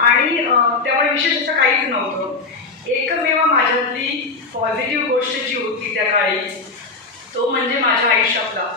आणि त्यामुळे विशेष असं काहीच नव्हतं. एकमेव माझ्यातली पॉझिटिव्ह गोष्ट जी होती त्या काळी तो म्हणजे माझ्या आयुष्यातला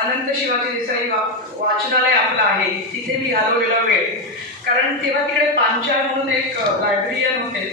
अनंत शिवाजी देसाई वाचनालय आपलं आहे तिथे मी घालवलेला वेळ. कारण तेव्हा तिकडे पांचाळ म्हणून एक लायब्ररियन होते.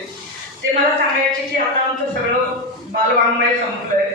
ते मला सांगायचे की आता आमचं सगळं बालवाङ्मय संपलंय,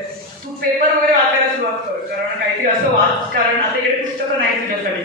तू पेपर वगैरे वाचायला सुरुवात कर, कारण काहीतरी असं वाच, कारण आता इकडे पुस्तकं नाही तुझ्याकडे.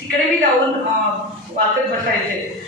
तिकडे मी जाऊन वाचत बसायचे.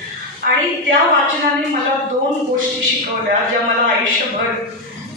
आणि त्या वाचनाने मला 2 गोष्टी शिकवल्या ज्या मला आयुष्यभर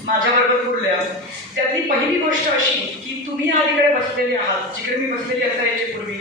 माझ्याबरोबर बोलल्या. त्यातली पहिली गोष्ट अशी की तुम्ही आज इकडे बसलेले आहात, जिकडे मी बसलेली असायचे पूर्वी,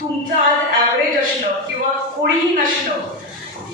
तुमचं आज ॲव्हरेज असणं किंवा कोणीही नसणं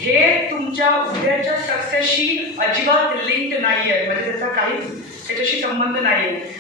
हे तुमच्या उद्याच्या सक्सेसशी अजिबात लिंक नाही आहे, म्हणजे त्याचा काहीच त्याच्याशी संबंध नाही आहे.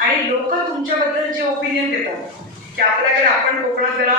आणि लोक तुमच्याबद्दल जे ओपिनियन देतात की आपल्याकडे आपण कोकणात जरा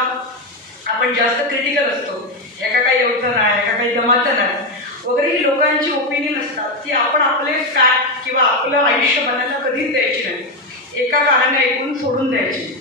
आपण जास्त क्रिटिकल असतो, एका काही एवढं नाही, एका काही जमाचं नाही वगैरे, ही लोकांची ओपिनियन असतात की आपण आपले फॅक्ट किंवा आपलं आयुष्य बनायला कधीच द्यायची नाही, एका कानाने ऐकून सोडून द्यायची.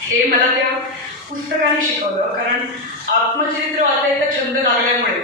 हे मला त्या पुस्तकाने शिकवलं. कारण आत्मचरित्र वाचायचा छंद लागल्यामुळे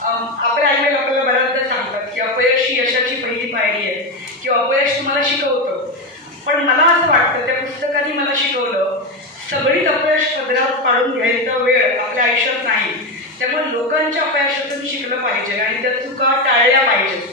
आपल्या आईवडील आपल्याला बऱ्याचदा सांगतात की अपयश ही यशाची पहिली पायरी आहे किंवा अपयश तुम्हाला शिकवतं. पण मला असं वाटतं त्या पुस्तकाने मला शिकवलं सगळीच अपयश पदरात काढून घ्यायचा वेळ आपल्या आयुष्यात नाही. त्यामुळे लोकांच्या अपयशातून शिकलं पाहिजे आणि त्या चुका टाळल्या पाहिजेत,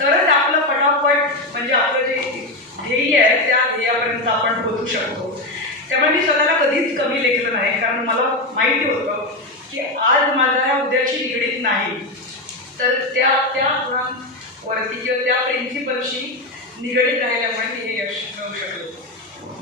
तरच आपलं पटापट म्हणजे आपलं जे ध्येय आहे त्या ध्येयापर्यंत आपण पोहोचू शकतो. त्यामुळे मी स्वतःला कधीच कमी लेखलं नाही, कारण मला माहिती होतं की आज माझ्या ह्या उद्याची निगडीत नाही, तर त्या गुणांवरती किंवा त्या प्रिन्सिपलशी निगडीत राहिल्यामुळे मी हे यश मिळवू शकलो.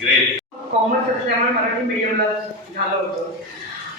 ग्रेट. कॉमर्स असल्यामुळे मराठी मीडियमला झालं होतं.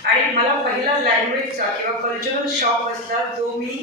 आणि मला पहिला लँग्वेजचा किंवा कल्चरल शॉक बसला जो मी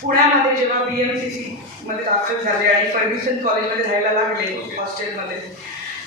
पुण्यामध्ये जेव्हा BMCC मध्ये दाखल झाले आणि फर्ग्युसन कॉलेजमध्ये राहायला लागले हॉस्टेलमध्ये,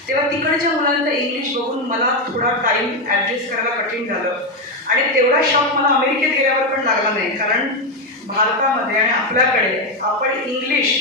तेव्हा तिकडच्या मुलांचं इंग्लिश बघून मला थोडा टाईम ॲडजस्ट करायला कठीण झालं. आणि तेवढा शॉक मला अमेरिकेत गेल्यावर पण लागला नाही, कारण भारतामध्ये आणि आपल्याकडे आपण इंग्लिश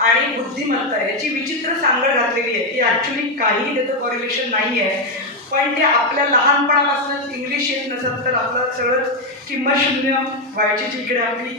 आणि बुद्धिमत्ता याची विचित्र सांगड घातलेली आहे की ॲक्च्युली काहीही त्याचं कॉरिलेशन नाही आहे. पण ते आपल्या लहानपणापासूनच इंग्लिश येत नसत तर आपलं सगळंच किंमत शून्य व्हायची जी इकडे आपली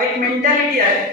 एक मेंटॅलिटी आहे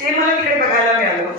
ते मला तिकडे बघायला मिळालं.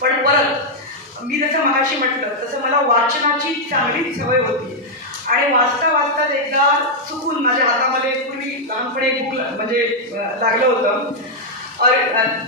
पण परत मी जसं मगाशी म्हटलं तसं मला वाचनाची चांगलीच सवय होती. आणि वाचता वाचताच एकदा चुकून माझ्या हातामध्ये पूर्वी लहानपणी एक बुक म्हणजे लागलं होतं.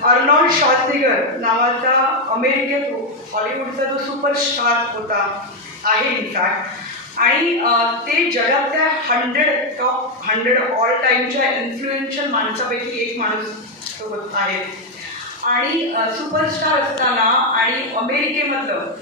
अर्नॉल्ड श्वार्झनेगर नावाचा अमेरिकेत हॉलिवूडचा जो सुपरस्टार होता आहे इनफॅक्ट, आणि ते जगातल्या 100 टॉप 100 ऑल टाईमच्या इन्फ्लुएन्शियल माणसापैकी एक माणूस सोबत आहे. आणि सुपरस्टार असताना आणि अमेरिकेमधलं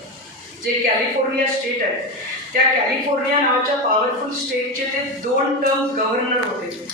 जे कॅलिफोर्निया स्टेट आहे त्या कॅलिफोर्निया नावाच्या पॉवरफुल स्टेटचे ते 2 टर्म गव्हर्नर होते.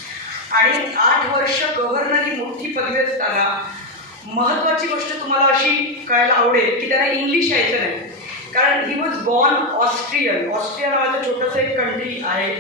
आणि 8 वर्ष गव्हर्नर ही मोठी पदवी असताना महत्त्वाची गोष्ट तुम्हाला अशी कळायला आवडेल की त्यांना इंग्लिश यायचं नाही, कारण he was born Austrian. Austria नावाचं छोटंसं एक कंट्री आहे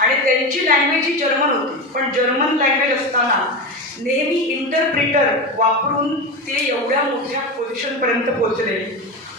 आणि त्यांची लँग्वेज ही जर्मन होती. पण जर्मन लँग्वेज असताना नेहमी इंटरप्रिटर वापरून ते एवढ्या मोठ्या पोझिशनपर्यंत पोहोचले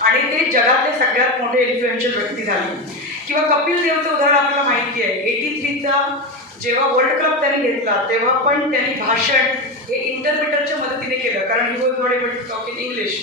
आणि ते जगातले सगळ्यात मोठे इन्फ्लुएन्शियल व्यक्ती झाले. किंवा कपिल देवचं उदाहरण आपल्याला माहिती आहे. 83चा जेव्हा वर्ल्ड कप त्यांनी घेतला तेव्हा पण त्यांनी भाषण हे इंटरप्रिटरच्या मदतीने केलं, कारण he was not able to talk in English.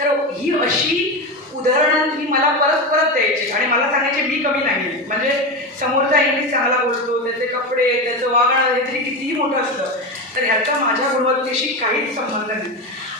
तर ही अशी उदाहरणं ही मला परत परत द्यायची आणि मला सांगायचे मी कमी नाही. म्हणजे समोरचा इंग्लिश चांगला बोलतो, त्याचे कपडे, त्याचं वागणं हे तरी कितीही मोठं असलं तर ह्याचा माझ्या गुणवत्तेशी काहीच संबंध नाही.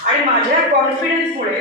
आणि माझ्या कॉन्फिडन्समुळे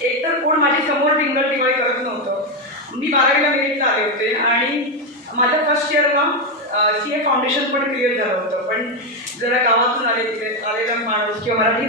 एकतर कोण माझी समोर टिंगल टिंगळी करत नव्हतं. मी 12वीला मेरिटला आले होते आणि माझ्या फर्स्ट इयरला CA फाउंडेशन पण क्लिअर झालं होतं. पण जरा गावातून आलेला माणूस किंवा मराठी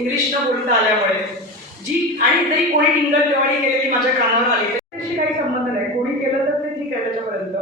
इंग्लिश न बोलता आल्यामुळे जी आणि जरी कोणी टिंगल टिंगळी केलेली माझ्या कानावर आली त्याशी काही संबंध नाही, कोणी केलं तर ते ठीक आहे त्याच्यापर्यंत.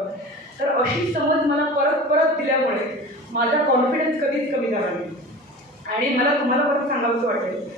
तर अशी समज मला परत परत दिल्यामुळे माझा कॉन्फिडन्स कधीच कमी झाला नाही. आणि मला तुम्हाला परत सांगावंसं वाटेल,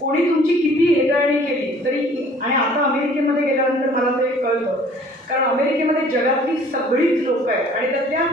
कोणी तुमची किती हेटाळणी केली तरी, आणि आता अमेरिकेमध्ये गेल्यानंतर मला ते कळतं, कारण अमेरिकेमध्ये जगातली सगळीच लोकं आहेत आणि त्यातल्या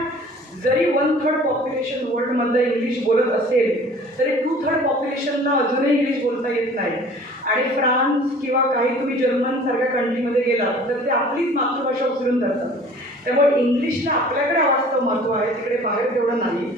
जरी 1/3 पॉप्युलेशन वर्ल्डमधलं इंग्लिश बोलत असेल तरी 2/3 पॉप्युलेशनला अजूनही इंग्लिश बोलता येत नाही. आणि फ्रान्स किंवा काही तुम्ही जर्मनसारख्या कंट्रीमध्ये गेलात तर ते आपलीच मातृभाषा उचलून धरतात. त्यामुळे इंग्लिशला आपल्याकडे आवाजाचं महत्त्व आहे, तिकडे बाहेर तेवढं नाही.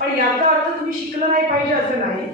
पण याचा अर्थ तुम्ही शिकलं नाही पाहिजे असं नाही.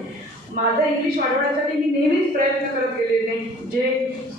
माझं इंग्लिश वाढवण्यासाठी मी नेहमीच प्रयत्न करत गेले. नाही जे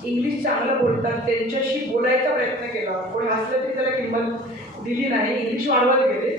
इंग्लिश चांगलं बोलतात त्यांच्याशी बोलायचा प्रयत्न केला. कोणी हसलं तरी त्याला किंमत दिली नाही, इंग्लिश वाढवत गेले.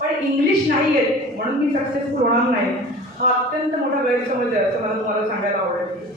पण इंग्लिश नाही येत म्हणून मी सक्सेसफुल होणार नाही हा अत्यंत मोठा गैरसमज आहे असं मला तुम्हाला सांगायला आवडेल.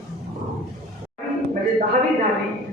म्हणजे 10वी झाली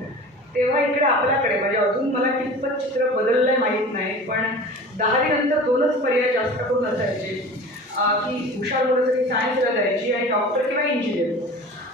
तेव्हा इकडे आपल्याकडे म्हणजे अजून मला कितपत चित्र बदललंय माहीत नाही, पण 10वी नंतर 2च पर्याय जास्त करून असायचे की हुशार मुलं सायन्सला जायची आणि डॉक्टर किंवा इंजिनियर.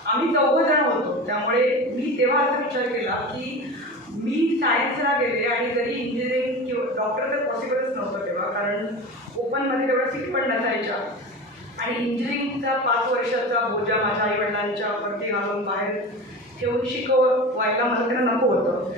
आम्ही 4 जण होतो. त्यामुळे मी तेव्हा असा विचार केला की मी सायन्सला गेले आणि जरी इंजिनिअरिंग किंवा डॉक्टर तर पॉसिबलच नव्हतं तेव्हा, कारण ओपनमध्ये तेवढं सीट पण नसायच्या आणि इंजिनिअरिंगचा 5 वर्षाचा बोजा माझ्या आईवडिलांच्या वरती घालून बाहेर ठेवून शिकवायला मला त्यांना नको होतं.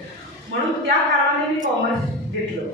म्हणून त्या कारणाने मी कॉमर्स घेतलं.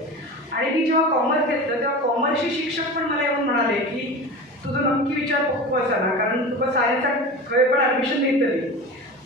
आणि मी जेव्हा कॉमर्स घेतलं तेव्हा कॉमर्सचे शिक्षक पण मला येऊन म्हणाले की तुझं नक्की विचार खूप असा ना, कारण तुला सायन्सचा खरं पण ॲडमिशन नाही तरी.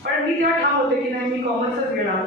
पण मी तेव्हा ठाम होते की नाही मी कॉमर्सच घेणार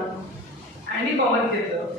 आणि मी कॉमर्स घेतलं.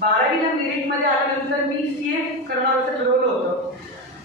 12वीला मेरिटमध्ये आल्यानंतर मी CA करणार असं ठरवलं होतं.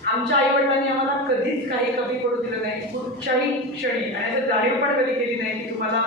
आमच्या आईवडिलांनी आम्हाला कधीच काही कमी पडू दिलं नाही कुठच्याही क्षणी, आणि असं जाणीव पण कधी केली नाही की तुम्हाला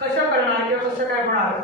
कसं करणार किंवा कसं काय होणार.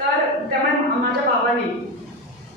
तर त्यामुळे माझ्या बाबांनी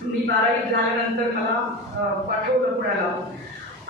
मी 12वी झाल्यानंतर मला पाठवलं पुण्याला.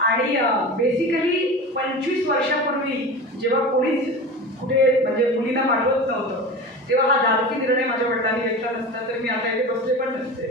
आणि बेसिकली 25 वर्षापूर्वी जेव्हा कोणीच कुठे म्हणजे मुलींना पाठवत नव्हतं तेव्हा हा धाडसी निर्णय माझ्या वडिलांनी घेतला नसता तर मी आता इथे बसले पण नसते.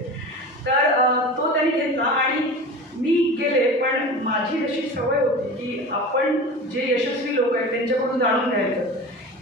तर तो त्यांनी घेतला आणि मी गेले. पण माझी अशी सवय होती की आपण जे यशस्वी लोक आहेत त्यांच्याकडून जाणून घ्यायचं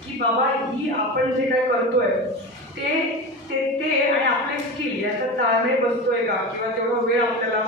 की बाबा ही आपण जे काय करतोय ते ते ते आणि आपले स्किल याचा ताळमेळ बसतोय का किंवा तेवढा वेळ आपल्याला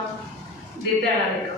देता येणार आहे का.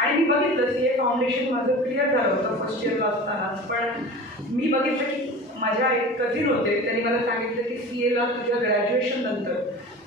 आणि मी बघितलं CA फाउंडेशन माझं क्लिअर झालं होतं फर्स्ट इयरला असतानाच. पण मी बघितलं की माझ्या एक कझिन होते त्यांनी मला सांगितलं की CAला तुझ्या ग्रॅज्युएशन नंतर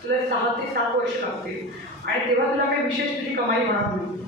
तुला 6 ते 7 वर्ष लागतील आणि तेव्हा तुला काही विशेष तुझी कमाई होणार नाही.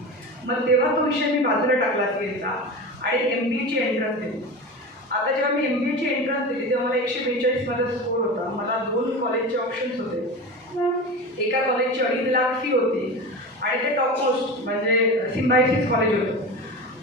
मग तेव्हा तो विषय मी बाजूला टाकला CAचा आणि MBAची एंट्रन्स दिली. आता जेव्हा मी MBAची एंट्रन्स दिली तेव्हा मला 142 माझा स्कोर होता. मला 2 कॉलेजचे ऑप्शन्स होते. एका कॉलेजची 2.5 लाख फी होती आणि ते टॉप मोस्ट म्हणजे सिम्बायसिस कॉलेज होतं.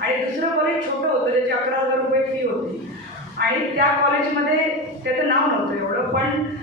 आणि दुसरं कॉलेज छोटं होतं त्याची 11,000 रुपये फी होती. आणि त्या कॉलेजमध्ये त्याचं नाव नव्हतं एवढं, पण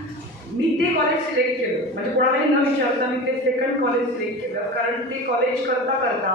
मी ते कॉलेज सिलेक्ट केलं. म्हणजे कोणालाही न विचारता मी ते सेकंड कॉलेज सिलेक्ट केलं, कारण ते कॉलेज करता करता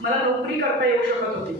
मला नोकरी करता येऊ शकत होती.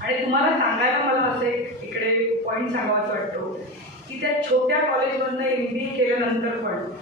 आणि तुम्हाला सांगायला मला असं एक इकडे पॉईंट सांगावायचा वाटतो की त्या छोट्या कॉलेजमधनं MBA केल्यानंतर पण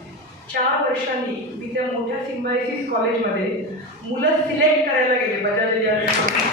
4 वर्षांनी मी त्या मोठ्या सिम्बायसिस कॉलेजमध्ये मुलं सिलेक्ट करायला गेले बजाज एलियांसमधून.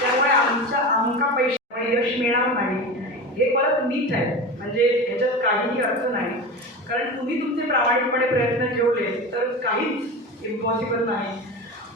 त्यामुळे आमका पैशामुळे यश मिळणार नाही हे परत मीच आहे. म्हणजे ह्याच्यात काहीही अर्थ नाही, कारण तुम्ही तुमचे प्रामाणिकपणे प्रयत्न ठेवले तर काहीच इम्पॉसिबल नाही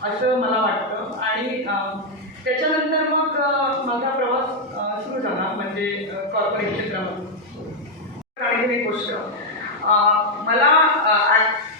असं मला वाटतं. आणि त्याच्यानंतर मग माझा प्रवास सुरू झाला म्हणजे कॉर्पोरेट क्षेत्रामध्ये. आणि एक गोष्ट मला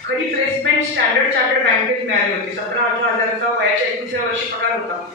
खरी प्लेसमेंट स्टँडर्ड चार्टर्ड बँकेत मिळाली होती. 17-18 हजाराचा वयाच्या 21व्या वर्षी पगार होता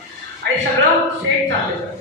आणि सगळं सेट चाललेलं.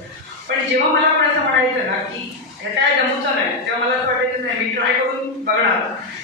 पण जेव्हा मला पण असं म्हणायचं ना की हे काय जमूचं नाही तेव्हा मला असं वाटायचं नाही मी ट्राय करून बघणार,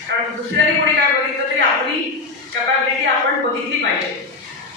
कारण दुसऱ्याने कोणी काय बघितलं तरी आपली कॅपॅबिलिटी आपण बघितली पाहिजे.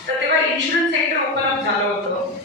तर तेव्हा इन्शुरन्स सेक्टर ओपन अप झालं होतं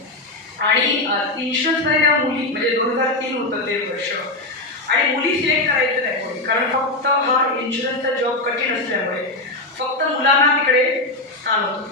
आणि इन्शुरन्समध्ये त्या मुली म्हणजे 2003 होतं ते वर्ष आणि मुली सिलेक्ट करायचं नाही कोणी, कारण फक्त हा इन्शुरन्सचा जॉब कठीण असल्यामुळे फक्त मुलांना तिकडे स्थान होतं.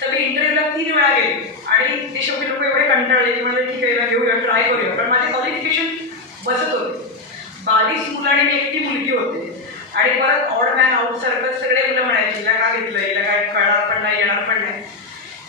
तर मी इंटरव्ह्यूला 3 वेळा गेले आणि ते शेवटी लोक एवढे कंटाळले की मला ठीक आहे घेऊया ट्राय करूया, पण माझे क्वालिफिकेशन बसत होते. 22 मुलं आणि मी एकटी मुलगी होते आणि परत ऑड मॅन आउट सर्कल सगळे मुलं म्हणायचे हिला का घेतलं, हिला काय कळणार पण नाही येणार पण नाही.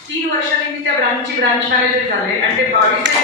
3 वर्षांनी मी त्या ब्रांचची ब्रांच मॅनेजर झाले आणि ते 22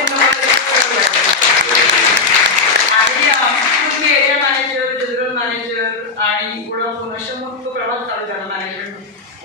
आणि एरिया मॅनेजर, जनरल मॅनेजर आणि वोडाफोन अशा मग तो प्रवास चालू झाला मॅनेजमेंट.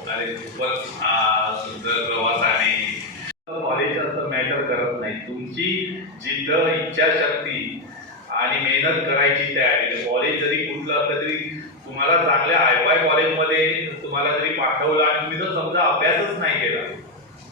खूपच सुंदर प्रवास आहे. कॉलेज असं मॅटर करत नाही, तुमची जिद्द, इच्छाशक्ती आणि मेहनत करायची तयारी. कॉलेज जरी कुठलं असलं तरी तुम्हाला चांगल्या हायफाय कॉलेजमध्ये तुम्हाला जरी पाठवलं आणि तुम्ही जर समजा अभ्यासच नाही केला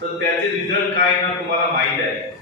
तर त्याचे रिझल्ट काय ना तुम्हाला माहीत आहे.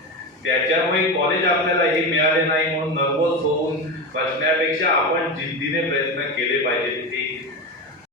त्याच्यामुळे कॉलेज आपल्याला हे मिळाले नाही म्हणून नर्वस होऊन बसण्यापेक्षा आपण जिद्दीने प्रयत्न केले पाहिजेत.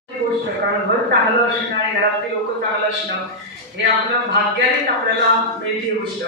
ते गोष्ट, कारण घर चांगलं असणं आणि घरातले लोक चांगलं असणं हे आपलं भाग्यानेच आपल्याला मिळते गोष्ट.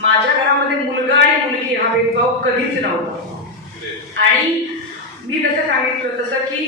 माझ्या घरामध्ये मुलगा आणि मुलगी हा भेदभाव कधीच नव्हता. आणि मी जसं सांगितलं तसं की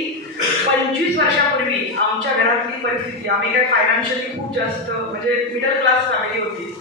25 वर्षापूर्वी आमच्या घरातली परिस्थिती, आम्ही काय फायनान्शियली खूप जास्त म्हणजे मिडल क्लास फॅमिली होती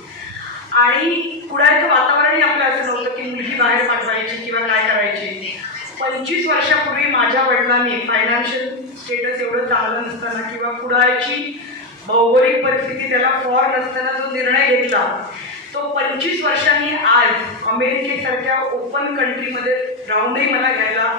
आणि कुडाळचं वातावरणही आपलं असं नव्हतं की मुलगी बाहेर पाठवायची किंवा काय करायची. 25 वर्षापूर्वी माझ्या वडिलांनी फायनान्शियल स्टेटस एवढं चांगलं नसताना किंवा कुडाळची भौगोलिक परिस्थिती त्याला फॉर नसताना जो निर्णय घेतला तो 25 वर्षांनी आज अमेरिकेसारख्या ओपन कंट्रीमध्ये राहूनही मला घ्यायला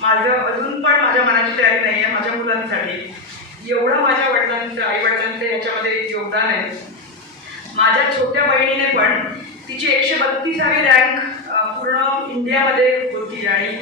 माझं अजून पण माझ्या मनाची तयारी नाही आहे माझ्या मुलांसाठी. एवढं माझ्या वडिलांचं आईवडिलांचं याच्यामध्ये योगदान आहे. माझ्या छोट्या बहिणीने पण तिची 132वी रँक पूर्ण इंडियामध्ये होती आणि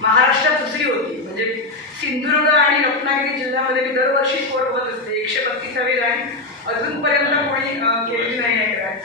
महाराष्ट्रात दुसरी होती. म्हणजे सिंधुदुर्ग आणि रत्नागिरी जिल्ह्यामध्ये मी दरवर्षी स्कोर होत असते. 132वी रँक अजूनपर्यंत कोणी केली नाही आहे रँक.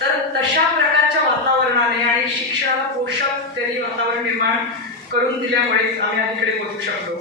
तर तशा प्रकारच्या वातावरणाने आणि शिक्षणाला पोषक तरी वातावरण निर्माण करून दिल्यामुळेच आम्ही आज इकडे पोहोचू शकलो.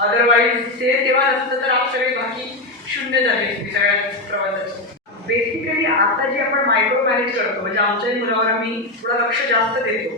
अदरवाईज ते तेव्हा नसतं तर आज सगळे बाकी शून्य झाले सगळ्या प्रवासाचे. बेसिकली आता जे आपण मायक्रो मॅनेज करतो म्हणजे आमच्याही मुलावर आम्ही थोडं लक्ष जास्त देतो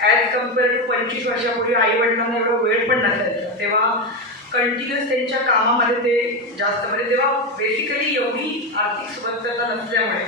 ॲज कम्पेअर टू 25 वर्षापूर्वी आईवडिलांना एवढा वेळ पण नसायचा. तेव्हा कंटिन्युअस त्यांच्या कामामध्ये ते जास्त म्हणजे तेव्हा बेसिकली एवढी आर्थिक सुबत्तता नसल्यामुळे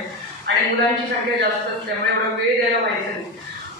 आणि मुलांची संख्या जास्त असल्यामुळे एवढा वेळ द्यायला व्हायचं नाही.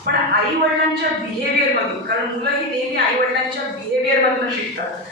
पण आईवडिलांच्या बिहेवियरमधून, कारण मुलं ही नेहमी आईवडिलांच्या बिहेवियरमधून शिकतात.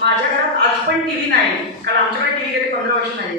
माझ्या घरात आज पण टी व्ही नाही, कारण आमच्याकडे टी व्ही गेले 15 वर्ष नाही.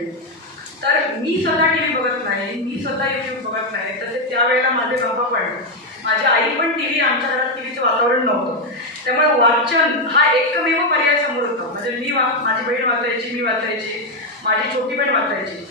तर मी स्वतः टी व्ही बघत नाही, मी स्वतः यूट्यूब बघत नाही. तसेच त्यावेळेला माझे बाबा पण, माझी आई पण टी व्ही, आमच्या घरात टी व्हीचं वातावरण नव्हतं. त्यामुळे वाचन हा एकमेव पर्याय समोर होता. म्हणजे माझी बहीण वाचायची, मी वाचायची, माझी छोटी बहीण वाचायची.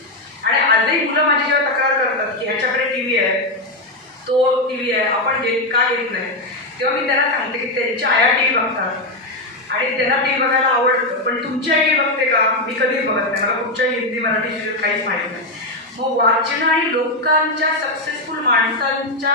आणि आजही मुलं माझी जेव्हा तक्रार करतात की ह्याच्याकडे टी व्ही आहे, तो टी व्ही आहे, आपण का घेत नाही, तेव्हा मी त्यांना सांगते की त्यांच्या आया टी व्ही बघतात आणि त्यांना टी व्ही बघायला आवडतं. पण तुमची आई बघते का? मी कधीच बघत नाही. मला कुठच्या हिंदी मराठी सिरियल काहीच माहीत नाही. मग वाचन आणि लोकांच्या सक्सेसफुल माणसांच्या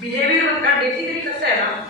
बिहेवियर, कारण बेसिकली कसं आहे ना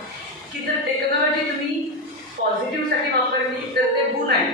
की जर टेक्नॉलॉजी तुम्ही पॉझिटिव्हसाठी वापरली तर ते गुण आहे.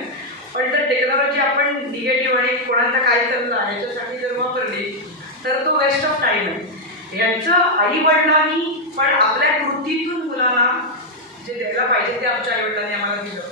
पण जर टेक्नॉलॉजी आपण निगेटिव्ह आणि कोणाचा काय चाललं आहे ह्याच्यासाठी जर वापरली तर तो वेस्ट ऑफ टाईम आहे. ह्याचं आईवडिलांनी पण आपल्या कृतीतून मुलांना जे द्यायला पाहिजे ते आमच्या आईवडिलांनी आम्हाला दिलं.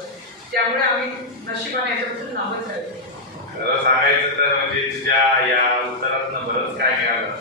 त्यामुळे आम्ही नशिबाने याच्याबद्दल लांबच राहिलो. खरं सांगायचं तर म्हणजे तुझ्या या उत्तरातनं बरंच काय मिळालं.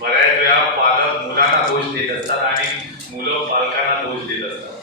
बऱ्याच वेळा पालक मुलांना दोष देत असतात आणि मुलं पालकांना दोष देत असतात.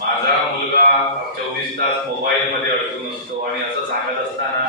माझा मुलगा 24 तास मोबाईलमध्ये अडकून असतो आणि असं सांगत असताना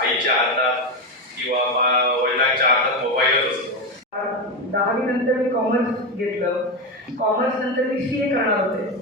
आईच्या हातात किंवा वडिलांच्या हातात मोबाईलच असतो. 10वी नंतर मी कॉमर्स घेतलं. कॉमर्स नंतर मी CA करणार होते.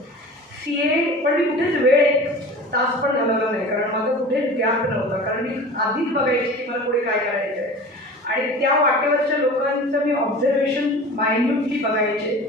CA पण मी कुठेच वेळ तास पण घालवला नाही, कारण माझा कुठेच गॅप नव्हता. कारण मी आधीच बघायचे की मला पुढे काय करायचं आहे आणि त्या वाटेवरच्या लोकांचं मी ऑब्झर्वेशन मायन्यूटली बघायचे.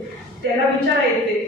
त्याला विचारायचे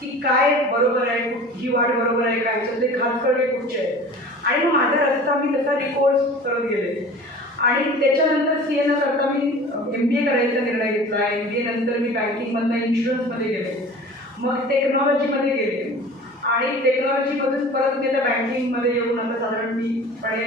की काय बरोबर आहे, ही वाट बरोबर आहे का, ह्याच्यातले घासकडे कुठचे आहेत. आणि मग माझा रस्ता मी तसा रिकोर्स करत गेले. आणि त्याच्यानंतर CA न करता मी MBA करायचा निर्णय घेतला. MBA नंतर मी बँकिंगमधनं इन्शुरन्समध्ये गेले, मग टेक्नॉलॉजीमध्ये गेले आणि टेक्नॉलॉजीमधून परत मी आता बँकिंगमध्ये येऊन आता साधारणपणे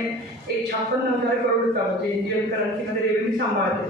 एक 56,000 करोडचा म्हणजे इंडियन करन्सीमध्ये रेव्हेन्यू सांभाळते.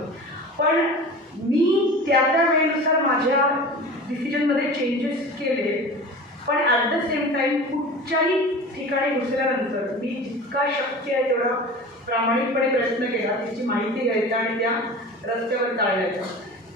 पण मी त्या वेळेनुसार माझ्या डिसिजनमध्ये चेंजेस केले. पण ॲट द सेम टाईम कुठच्याही ठिकाणी घुसल्यानंतर मी जितका शक्य आहे तेवढा प्रामाणिकपणे प्रयत्न केला त्याची माहिती घ्यायचा आणि त्या रस्त्यावर चालण्याचा.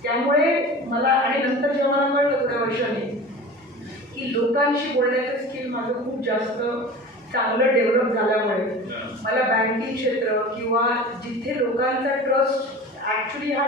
त्यामुळे मला आणि नंतर जेव्हा मला कळलं थोड्या वर्षांनी की लोकांशी बोलण्याचं स्किल माझं खूप जास्त चांगलं डेव्हलप झाल्यामुळे मला बँकिंग क्षेत्र किंवा जिथे लोकांचा ट्रस्ट ॲक्च्युली हा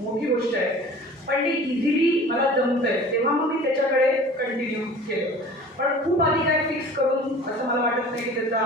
मोठी गोष्ट आहे पण ते इझिली मला जमतं आहे, तेव्हा मग मी त्याच्याकडे कंटिन्यू केलं. पण खूप आधी काय फिक्स करून असं मला वाटत नाही की त्याचा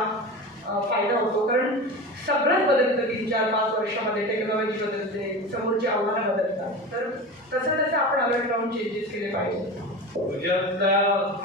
फायदा होतो, कारण सगळंच बदलतं 3-4-5 वर्षामध्ये. टेक्नॉलॉजी बदलते, समोरची आव्हानं बदलतात. तर तसं आपण अलर्ट राहून चेंजेस केले पाहिजे. तुझ्यातल्या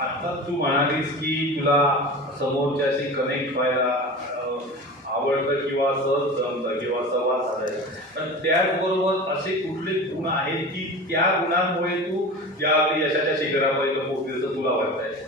आता तू म्हणालीस की तुला समोरच्याशी कनेक्ट व्हायला आवडतं किंवा सहज जमतं किंवा संवाद साधायचा, पण त्याचबरोबर असे कुठले गुण आहेत की त्या गुणांमुळे तू या यशाच्या शिखरापर्यंत पोहोचली असं तुला वाटतंय?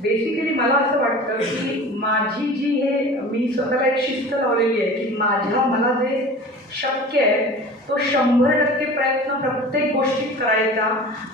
बेसिकली मला असं वाटतं की माझी जी हे मी स्वतःला एक शिस्त लावलेली आहे की मला जे शक्य आहे तो 100% प्रयत्न प्रत्येक गोष्टीत करायचा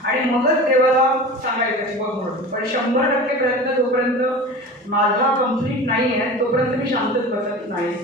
आणि मगच देवाला सांगायचं की बघ म्हणून. पण 100% प्रयत्न जोपर्यंत माझा कंप्लीट नाही आहे तोपर्यंत मी शांतच बसत नाही.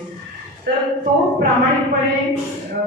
तर तो प्रामाणिकपणे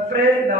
प्रयत्न.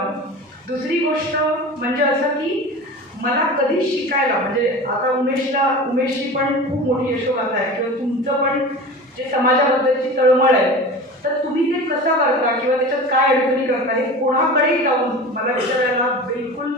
दुसरी गोष्ट म्हणजे असं की मला कधी शिकायला म्हणजे आता उमेशची पण खूप मोठी यशोगाथा आहे किंवा तुमचं पण जे समाजाबद्दलची तळमळ आहे तर तुम्ही ते कसं करता किंवा त्याच्यात काय अडचणी करता हे कोणाकडेही जाऊन मला विचारायला बिलकुल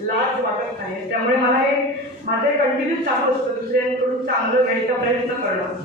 लाज वाटत नाही. त्यामुळे मला हे माझं कंटिन्यू चालू असतं दुसऱ्यांकडून चांगलं घ्यायचा प्रयत्न करणं.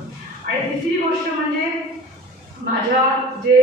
आणि तिसरी गोष्ट म्हणजे माझ्या जे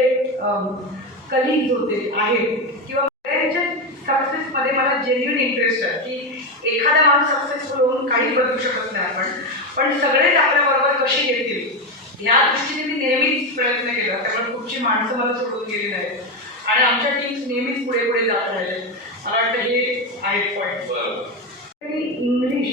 कलिग्ज होते आहेत किंवा त्यांच्या सक्सेसमध्ये मला जेन्युइन इंटरेस्ट आहे की एखादा माणूस सक्सेसफुल होऊन काही बदलू शकत नाही आपण, पण सगळेच आपल्याबरोबर कशी येतील ह्या दृष्टीने मी नेहमीच प्रयत्न केला. त्यामुळे कुठची माणसं मला सोडून गेली नाहीत आणि आमच्या टीम्स नेहमीच पुढे पुढे जात राहिले. मला वाटतं हे आहे पॉईंट. इंग्लिश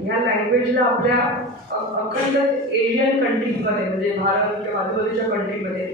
ह्या लँग्वेजला आपल्या अखंड एशियन कंट्रीजमध्ये म्हणजे भारत किंवा आजूबाजूच्या कंट्रीमध्ये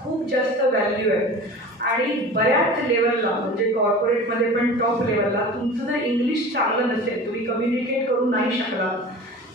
खूप जास्त व्हॅल्यू आहे. आणि बऱ्याच लेवलला म्हणजे कॉर्पोरेटमध्ये पण टॉप लेवलला तुमचं जर इंग्लिश चांगलं नसेल, तुम्ही कम्युनिकेट करू नाही शकला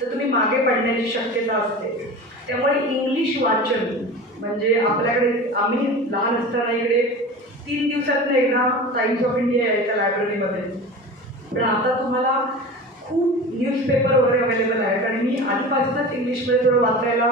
तर तुम्ही मागे पडण्याची शक्यता असते. त्यामुळे इंग्लिश वाचन म्हणजे आपल्याकडे आम्ही लहान असताना इकडे 3 दिवसातनं एकदा टाइम्स ऑफ इंडिया यायचा लायब्ररीमध्ये, पण आता तुम्हाला खूप न्यूजपेपर वगैरे अवेलेबल आहेत आणि मी आधीपासूनच इंग्लिशमध्ये थोडं वाचायला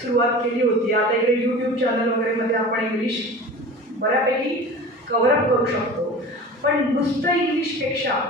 सुरुवात केली होती. आता इकडे यूट्यूब चॅनल वगैरेमध्ये आपण इंग्लिश बऱ्यापैकी कव्हरअप करू शकतो. पण नुसतं इंग्लिशपेक्षा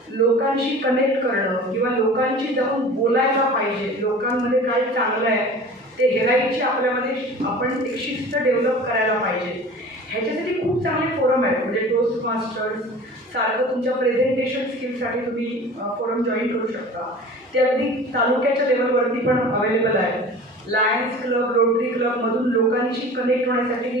लोकांशी कनेक्ट करणं किंवा लोकांशी जाऊन बोलायला पाहिजे, लोकांमध्ये काय चांगलं आहे ते हेरायची आपल्यामध्ये आपण एक शिस्त डेव्हलप करायला पाहिजे. ह्याच्यासाठी खूप चांगले फोरम आहेत म्हणजे टोस्ट मास्टर्स सारखं तुमच्या प्रेझेंटेशन स्किलसाठी तुम्ही फोरम जॉईन करू शकता. ते अगदी तालुक्याच्या लेवलवरती पण अवेलेबल आहे. लायन्स क्लब, रोटरी क्लबमधून लोकांशी कनेक्ट होण्यासाठी मी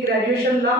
ग्रॅज्युएशनला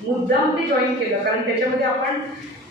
मुद्दाम ते जॉईन केलं, कारण त्याच्यामध्ये आपण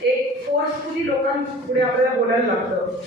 एक फोर्सफुली लोकांपुढे आपल्याला बोलायला लागतं.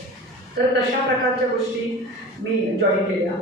तर तशा प्रकारच्या गोष्टी मी जॉईन केल्या.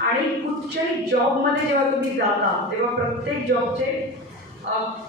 आणि कुठच्याही जॉबमध्ये जेव्हा तुम्ही जाता तेव्हा प्रत्येक जॉबचे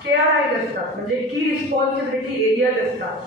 KRIs असतात म्हणजे की रिस्पॉन्सिबिलिटी एरियाज असतात,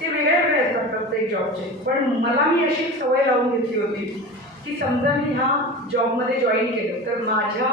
ते वेगळे वेगळे असतात प्रत्येक जॉबचे. पण मी अशी एक सवय लावून घेतली होती की समजा मी ह्या जॉबमध्ये जॉईन केलं तर माझ्या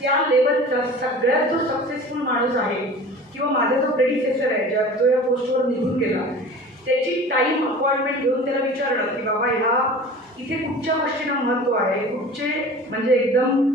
त्या लेवलचा सगळ्यात जो सक्सेसफुल माणूस आहे किंवा माझा जो प्रेडिसेसर आहे जो या पोस्टवर निघून गेला त्याची टाईम अपॉइंटमेंट घेऊन त्याला विचारणं की बाबा इथे कुठच्या गोष्टींना महत्त्व आहे, कुठचे म्हणजे एकदम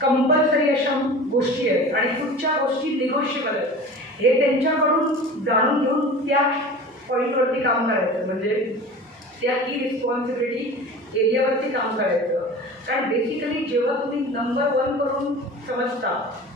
कंपल्सरी अशा गोष्टी आहेत आणि कुठच्या गोष्टी निगोशिएबल आहेत, हे त्यांच्याकडून जाणून घेऊन त्या पॉईंटवरती काम करायचं म्हणजे त्या की रिस्पॉन्सिबिलिटी एरियावरती काम करायचं. कारण बेसिकली जेव्हा तुम्ही नंबर 1 करून समजता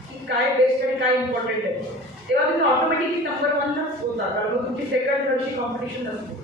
की काय बेस्ट आणि काय इम्पॉर्टंट आहे तेव्हा तुम्ही ऑटोमॅटिकली नंबर 1लाच होता, कारण मग तुमची सेकंड थर्डची कॉम्पिटिशन असते.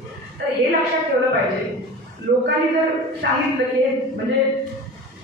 तर हे लक्षात ठेवलं पाहिजे. लोकांनी जर सांगितलं की हे म्हणजे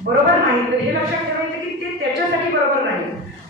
बरोबर नाही तर हे लक्षात ठेवायचं की ते त्याच्यासाठी बरोबर नाही,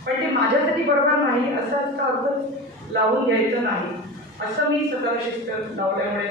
पण ते माझ्यासाठी बरोबर नाही असं अर्थ लावून घ्यायचं नाही. असं मी स्वतःला शिस्त लावल्यामुळे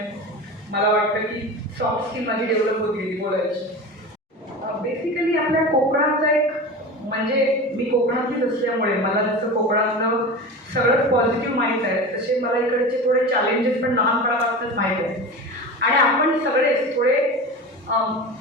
मला वाटतं की सॉफ्ट स्किल माझी डेव्हलप होत गेली बोलायची. बेसिकली आपल्या कोकणाचा एक म्हणजे मी कोकणातलीच असल्यामुळे मला जसं कोकणातलं सगळंच पॉझिटिव्ह माहीत आहे तसे मला इकडचे थोडे चॅलेंजेस पण लहानपणापासूनच माहीत आहे. आणि आपण सगळेच थोडे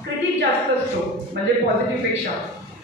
क्रिटिक जास्त असतो म्हणजे पॉझिटिव्हपेक्षा,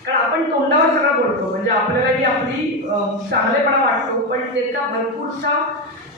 कारण आपण तोंडावर सगळं बोलतो म्हणजे आपल्यालाही आपली चांगलेपणा वाटतो, पण त्याचा भरपूरसा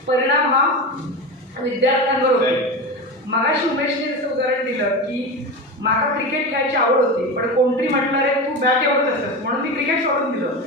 परिणाम हा विद्यार्थ्यांवर होतो. मगाशी उमेशने जसं उदाहरण दिलं की मला क्रिकेट खेळायची आवड होती पण कोणतरी म्हटलं रे तू बॅट एवढंच असत म्हणून मी क्रिकेट सोडून दिलं.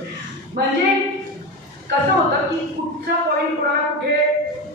म्हणजे कसं होतं की कुठचा पॉईंट कुणाला कुठे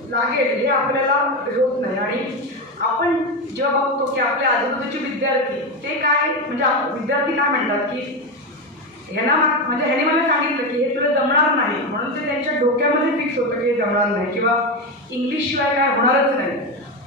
लागेल हे आपल्याला होत नाही. आणि आपण जेव्हा बघतो की आपले आजूबाजूचे विद्यार्थी ते काय म्हणजे विद्यार्थी काय म्हणतात की ह्याने मला सांगितलं की हे तुला जमणार नाही म्हणून ते त्यांच्या डोक्यामध्ये फिक्स होतं की हे जमणार नाही किंवा इंग्लिशशिवाय काय होणारच नाही.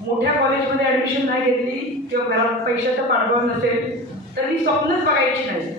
मोठ्या कॉलेजमध्ये ॲडमिशन नाही घेतली किंवा घरात पैशाचा पाठबळ नसेल तर ती स्वप्नच बघायची नाही.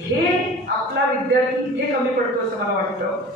हे आपला विद्यार्थी इथे कमी पडतो असं मला वाटतं.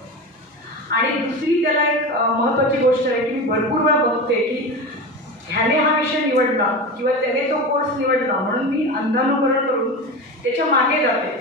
आणि दुसरी त्याला एक महत्त्वाची गोष्ट आहे की मी भरपूर वेळा बघते की ह्याने हा विषय निवडला किंवा त्याने तो कोर्स निवडला म्हणून मी अंधानुकरण करून त्याच्या मागे जाते.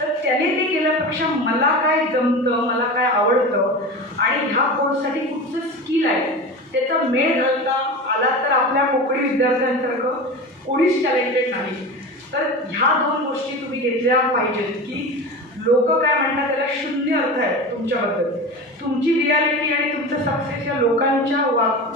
तर त्याने ते केल्यापेक्षा मला काय जमतं, मला काय आवडतं आणि ह्या कोर्ससाठी कुठचं स्किल आहे त्याचा मेळ घालता आला तर आपल्या कोकणी विद्यार्थ्यांसारखं कोणीच टॅलेंटेड नाही. तर ह्या दोन गोष्टी तुम्ही घेतल्या पाहिजेत की लोक काय म्हणतात त्याला शून्य अर्थ आहे तुमच्याबद्दल. तुमची रियालिटी आणि तुमचं सक्सेस या लोकांच्या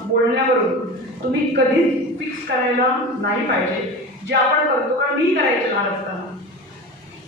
बोलण्यावरून तुम्ही कधीच फिक्स करायला नाही पाहिजे. जे आपण करतो कारण मी करायचे लहान असताना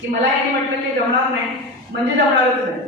की मला याने म्हटलं की जमणार नाही म्हणजे जमणारच नाही,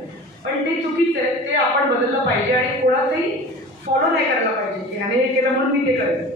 पण ते चुकीचं आहे. ते आपण बदललं पाहिजे आणि कोणाचंही फॉलो नाही करायला पाहिजे की ह्याने हे केलं म्हणून मी ते करेन.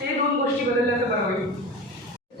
ते दोन गोष्टी बदलल्या तर बरं होईल.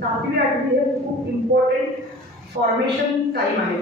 7वी 8वी हे खूप इम्पॉर्टंट फॉर्मेशन टाईम आहे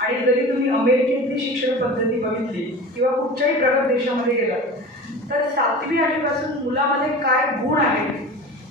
आणि जरी तुम्ही अमेरिकेतली शिक्षण पद्धती बघितली किंवा कुठच्याही प्रगत देशामध्ये गेलात तर 7वी 8वीपासून मुलामध्ये काय गुण आहेत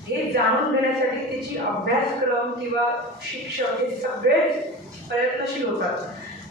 हे जाणून घेण्यासाठी त्याची अभ्यासक्रम किंवा शिक्षक हे सगळेच प्रयत्नशील होतात.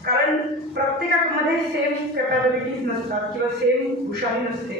कारण प्रत्येकामध्ये सेम कॅपॅबिलिटीज नसतात किंवा सेम हुशारी नसते.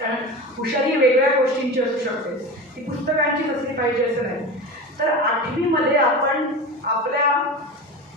कारण हुशारी वेगळ्या गोष्टींची असू शकते, ती पुस्तकांचीच असली पाहिजे असं नाही. तर 8वीमध्ये आपण आपल्या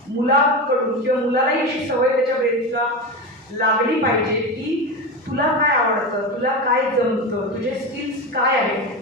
मुलाकडून किंवा मुलालाही अशी सवय त्याच्या ब्रेनला लागली पाहिजे की तुला काय आवडतं, तुला काय जमतं, तुझे स्किल्स काय आहेत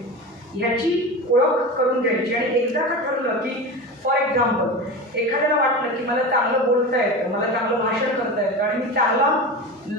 ह्याची ओळख करून घ्यायची. आणि एकदा का ठरलं की फॉर एक्झाम्पल एखाद्याला वाटलं की मला चांगलं बोलता येतं, मला चांगलं भाषण करता येतं आणि मी चांगला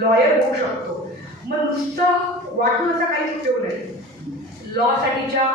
लॉयर होऊ शकतो, मग नुसतं वाटून असा काहीच उपयोग नाही. लॉसाठीच्या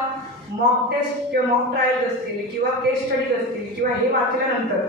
मॉक टेस्ट किंवा मॉक ट्रायल्स असतील किंवा केस स्टडीज असतील किंवा हे वाचल्यानंतर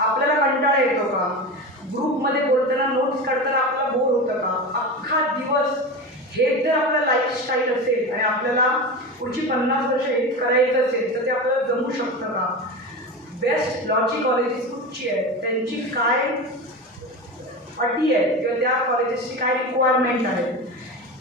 आपल्याला कंटाळा येतो का, ग्रुपमध्ये बोलताना नोट्स काढताना आपल्याला बोर होतं का, अख्खा दिवस हेच जर आपलं लाईफस्टाईल असेल आणि आपल्याला पुढची 50 वर्ष हेच करायचं असेल तर ते आपल्याला जमू शकतं का. बेस्ट लॉची कॉलेजेस कुठची आहेत, त्यांची काय अटी आहेत किंवा त्या कॉलेजेसची काय रिक्वायरमेंट आहे.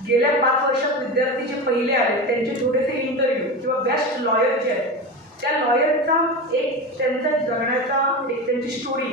गेल्या 5 वर्षात विद्यार्थी जे पहिले आले त्यांचे थोडेसे इंटरव्ह्यू किंवा बेस्ट लॉयर जे आहेत त्या लॉयरचा एक त्यांचा जगण्याचा एक त्यांची स्टोरी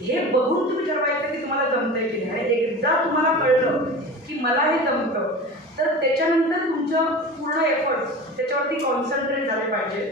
हे बघून तुम्ही ठरवायचं की तुम्हाला जमतंय की नाही. एकदा तुम्हाला कळलं की मला हे जमतं तर त्याच्यानंतर तुमचं पूर्ण एफर्ट्स त्याच्यावरती कॉन्सन्ट्रेट झाले पाहिजे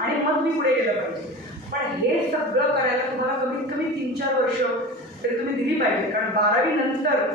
आणि मग मी पुढे गेलं पाहिजे. पण हे सगळं करायला तुम्हाला कमीत कमी 3-4 वर्ष तरी तुम्ही दिली पाहिजे. कारण 12वी नंतर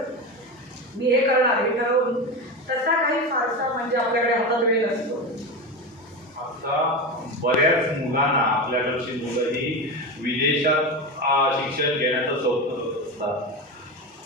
मी हे करणार हे ठरवून तसा काही फारसा म्हणजे आपल्याकडे हातात वेळ नसतो. आता बऱ्याच मुलांना आपल्याकडची मुलं ही विदेशात शिक्षण घेण्याचं स्वप्न असतात,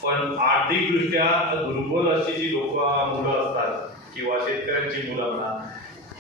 पण आर्थिकदृष्ट्या दुर्बल अशी जी मुलं असतात किंवा शेतकऱ्यांची मुलं म्हणा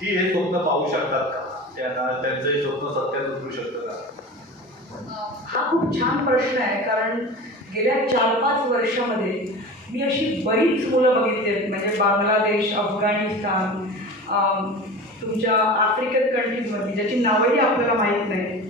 ही हे स्वप्न पाहू शकतात का, त्यांना त्यांचं हे स्वप्न सत्यात उतरू शकतं का? हा खूप छान प्रश्न आहे. कारण गेल्या 4-5 वर्षामध्ये मी अशी बरीच मुलं बघितली आहेत म्हणजे बांगलादेश, अफगाणिस्तान, तुमच्या आफ्रिकन कंट्रीजमधली ज्याची नावंही आपल्याला माहीत नाही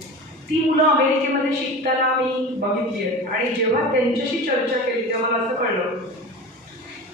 ती मुलं अमेरिकेमध्ये शिकताना मी बघितली आहेत. आणि जेव्हा त्यांच्याशी चर्चा केली तेव्हा मला असं कळलं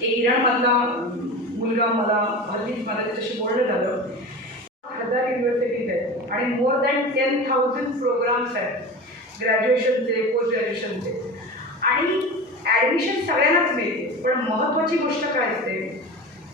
एक इराणमधला मुलगा मला हल्लीच मला त्याच्याशी बोलणं झालं. 1000 युनिव्हर्सिटीज आहेत आणि मोर दॅन 10,000 प्रोग्राम्स आहेत ग्रॅज्युएशनचे, पोस्ट ग्रॅज्युएशनचे आणि ॲडमिशन सगळ्यांनाच मिळते. पण महत्त्वाची गोष्ट काय असते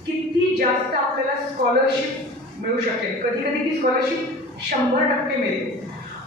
किती जास्त आपल्याला स्कॉलरशिप मिळू शकेल. कधी कधी ती स्कॉलरशिप 100% मिळते.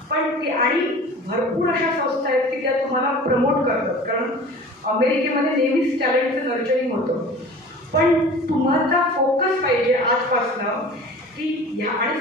पण ती आणि भरपूर अशा संस्था आहेत की त्या तुम्हाला प्रमोट करतात. कारण अमेरिकेमध्ये नेहमीच टॅलेंटचं नर्चरिंग होतं. पण तुम्हाला फोकस पाहिजे आजपासनं की ह्या आणि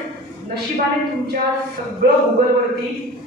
नशिबाने तुमच्या सगळं गुगलवरती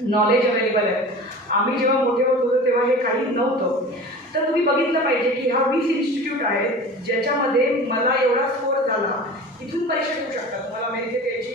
नॉलेज अवेलेबल आहे. आम्ही जेव्हा मोठे होत होतो तेव्हा हे काही नव्हतं. तर तुम्ही बघितलं पाहिजे की ह्या 20 इन्स्टिट्यूट आहेत ज्याच्यामध्ये मला एवढा स्कोअर झाला इथून परीक्षा देऊ शकता. तुम्हाला अमेरिकेत यायची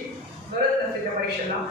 गरज नसते त्या परीक्षेला.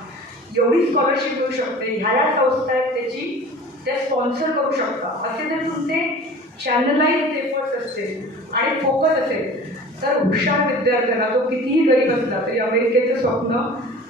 एवढी स्कॉलरशिप मिळू शकते. ह्या संस्था आहेत त्याची त्या स्पॉन्सर करू शकता. असे जर तुमचे चॅनलाइज एफर्ट्स असतील आणि फोकस असेल तर हुशार विद्यार्थ्यांना तो कितीही गरीब असला तरी अमेरिकेचं स्वप्न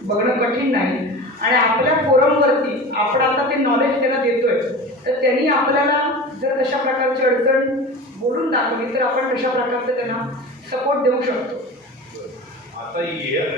बघणं कठीण नाही. आणि आपल्या फोरमवरती आपण आता ते नॉलेज त्यांना देतोय तर त्यांनी आपल्याला जर तशा प्रकारची अडचण बोलून दाखवली तर आपण तशा प्रकारचं त्यांना सपोर्ट देऊ शकतो. आता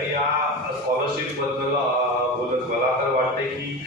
या स्कॉलरशिप बद्दल बोलत मला तर वाटतंय की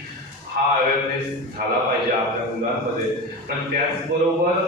हा अवेअरनेस झाला पाहिजे आपल्या मुलांमध्ये. पण त्याचबरोबर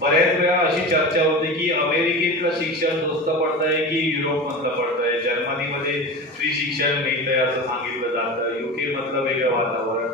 बऱ्याच वेळा अशी चर्चा होते की अमेरिकेतलं शिक्षण स्वस्त पडतंय की युरोपमधलं पडतंय. जर्मनीमध्ये फ्री शिक्षण मिळतंय असं सांगितलं जातं. UK मधलं वेगळं वातावरण.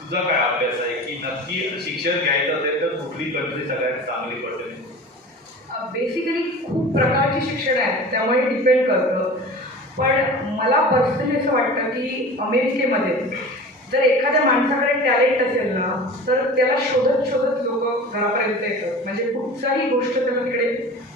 तुझा काय अभ्यास आहे की नक्की शिक्षण घ्यायचं असेल तर कुठली कंट्री सगळ्यात चांगली पडते? बेसिकली खूप प्रकारची शिक्षण आहेत, त्यामुळे डिपेंड करतं. पण मला पर्सनली असं वाटतं की अमेरिकेमध्ये जर एखाद्या माणसाकडे टॅलेंट असेल ना, तर त्याला शोधत शोधत लोक घरापर्यंत येतात. म्हणजे कुठचाही गोष्ट त्याला तिकडे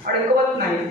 अडकवत नाही.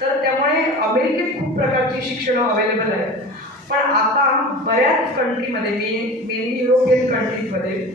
तर त्यामुळे अमेरिकेत खूप प्रकारची शिक्षणं अवेलेबल आहेत. पण आता बऱ्याच कंट्रीमध्ये, मेनली युरोपियन कंट्रीजमध्ये,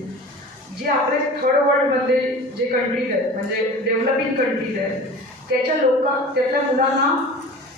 जे आपले थर्ड वर्ल्डमध्ये जे कंट्रीज आहेत, म्हणजे डेव्हलपिंग कंट्रीज आहेत, त्यातल्या मुलांना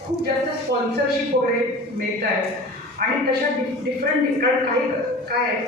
खूप जास्त स्पॉन्सरशिप वगैरे मिळत आहे. आणि तशा डिफरंट, कारण काही काय आहे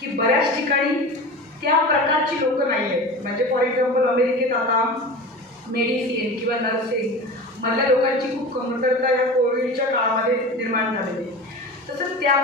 की बऱ्याच ठिकाणी त्या प्रकारची लोकं नाही आहेत. म्हणजे फॉर एक्झाम्पल अमेरिकेत आता मेडिसिन किंवा नर्सिंग मधल्या लोकांची खूप कमतरता या कोविडच्या काळामध्ये निर्माण झालेली. तसं त्या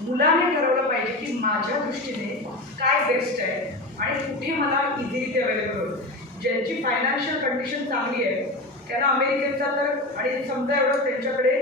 मुलाने ठरवलं पाहिजे की माझ्या दृष्टीने काय बेस्ट आहे आणि कुठे मला इझिली ते अवेलेबल होतं. ज्यांची फायनान्शियल कंडिशन चांगली आहे त्यांना अमेरिकेचा तर, आणि समजा एवढं त्यांच्याकडे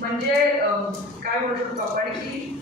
म्हणजे काय म्हणू शकतो आपण की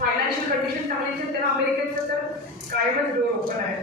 फायनान्शियल कंडिशन चांगली असेल त्यांना अमेरिकेचं तर कायमच डोर ओपन आहे.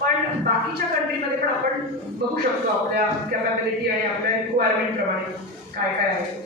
पण बाकीच्या कंट्रीमध्ये पण आपण बघू शकतो आपल्या कॅपॅबिलिटी आणि आपल्या रिक्वायरमेंटप्रमाणे काय काय आहे.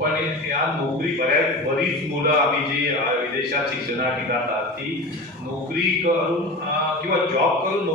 पण या बरीच मुलं आम्ही जी विदेशात शिक्षणासाठी जातात ती नोकरी करून किंवा जॉब करून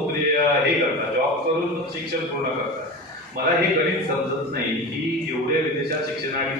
जॉब करून शिक्षण पूर्ण करतात. मला हे गणित समजत नाही की एवढ्या विदेशात शिक्षणासाठी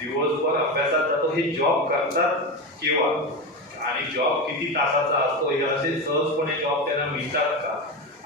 दिवसभर अभ्यासात जातो, हे जॉब करतात केव्हा आणि जॉब किती तासाचा असतो, हे असे सहजपणे जॉब त्यांना मिळतात का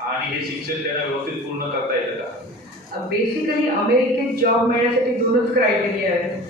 आणि हे शिक्षण त्यांना व्यवस्थित पूर्ण करता येतं का? बेसिकली अमेरिकेत जॉब मिळण्यासाठी 2च क्रायटेरिया आहेत.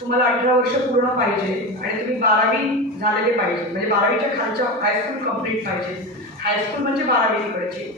तुम्हाला 18 वर्ष पूर्ण पाहिजे आणि तुम्ही 12वी झालेले पाहिजे. म्हणजे 12वीच्या खालच्या हायस्कूल कंप्लीट पाहिजे. हायस्कूल म्हणजे 12वी तिकडची.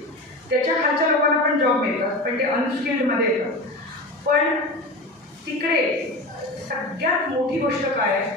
त्याच्या खालच्या लोकांना पण जॉब मिळतात, पण ते अनस्किल्डमध्ये येतात. पण तिकडे सगळ्यात मोठी गोष्ट काय आहे,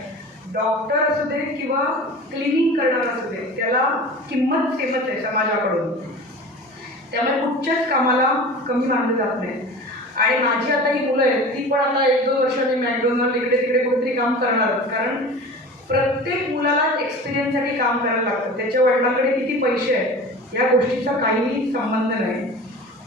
डॉक्टर असू दे किंवा क्लिनिंग करणारा असू दे, त्याला किंमत सेमच आहे समाजाकडून. त्यामुळे कुठच्याच कामाला कमी मानलं जात नाही. आणि माझी आता ही मुलं आहेत, ती पण आता 1-2 वर्षांनी मॅकडोनल्ड इकडे तिकडे कुठेतरी काम करणारच. कारण प्रत्येक मुलाला एक्सपिरियन्ससाठी काम करायला लागतं. त्याच्या वडिलांकडे किती पैसे आहेत या गोष्टीचा काहीही संबंध नाही.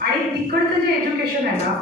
आणि तिकडचं जे एज्युकेशन आहे ना,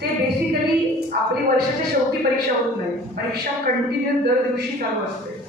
ते बेसिकली आपली वर्षाच्या शेवटी परीक्षा होत नाही. परीक्षा कंटिन्युअस दर दिवशी चालू असते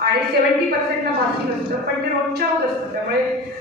आणि 70%ला पासिंग असतं, पण ते रोजच्या होत असतं. त्यामुळे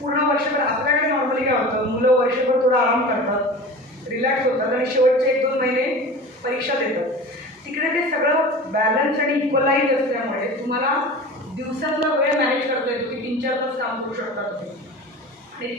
पूर्ण वर्षभर आपल्याकडे नॉर्मली काय होतं, मुलं वर्षभर थोडा आराम करतात, रिलॅक्स होतात आणि शेवटचे 1-2 महिने परीक्षा देतात. तिकडे ते सगळं बॅलन्स आणि इक्वलाइज असल्यामुळे तुम्हाला दिवसातला वेळ मॅनेज करता येतो की 3-4 तास काम करू शकता तुम्ही. आणि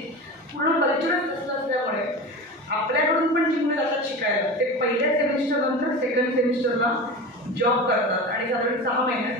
पूर्ण कल्चरच असलं असल्यामुळे आपल्याकडून पण जी मुलं जातात शिकायला, ते पहिल्या सेमिस्टरनंतर सेकंड सेमिस्टरला जॉब करतात आणि साधारण 6 महिन्यात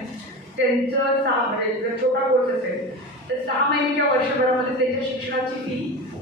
त्यांचं म्हणजे छोटा कोर्स असेल तर 6 महिने किंवा वर्षभरामध्ये त्यांच्या शिक्षणाची फी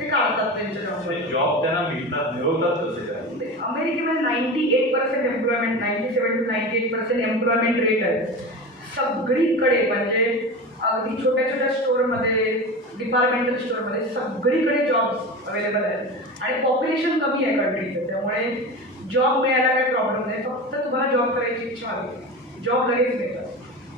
ते काढतात त्यांच्या जॉब त्यांना मिळवतात कसे काय? अमेरिकेमध्ये 98% एम्प्लॉयमेंट, 97 to 98% एम्प्लॉयमेंट रेट आहे सगळीकडे. म्हणजे अगदी छोट्या छोट्या स्टोअरमध्ये, डिपार्टमेंटल स्टोअरमध्ये सगळीकडे जॉब्स अवेलेबल आहेत आणि पॉप्युलेशन कमी आहे कंट्रीचं. त्यामुळे जॉब मिळायला काही प्रॉब्लेम नाही. फक्त तुम्हाला जॉब करायची इच्छा हवी, जॉब लगेच मिळतात.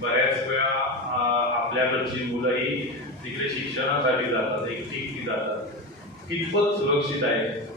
बऱ्याच वेळा आपल्याकडची मुलंही तिकडे शिक्षणासाठी जातात, एकटी जातात. कितपत सुरक्षित आहे?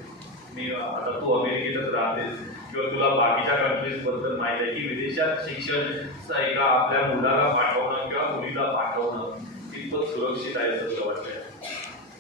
आता तू अमेरिकेतच राहतेस किंवा तुला बाकीच्या कंट्रीजबद्दल माहीत आहे की विदेशात शिक्षण एका आपल्या मुलाला पाठवणं किंवा मुलीला पाठवणं कितपत सुरक्षित आहे असं वाटतंय?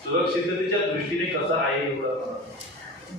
सुरक्षिततेच्या दृष्टीने कसं आहे एवढं?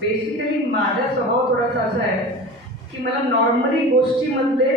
बेसिकली माझा स्वभाव थोडासा असा आहे की मला नॉर्मली गोष्टीमध्ये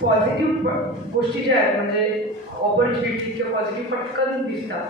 पॉझिटिव्ह गोष्टी ज्या आहेत, म्हणजे ऑपॉर्च्युनिटी किंवा पॉझिटिव्ह पटकन दिसतात.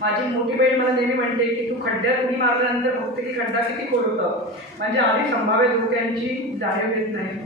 माझी मोठी बहीण मला नेहमी म्हणते की तू खड्ड्यात उडी मारल्यानंतर बघते की खड्डा किती खोल होतं, म्हणजे आधी संभाव्य धोक्यांची जाणीव देत नाही.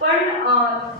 पण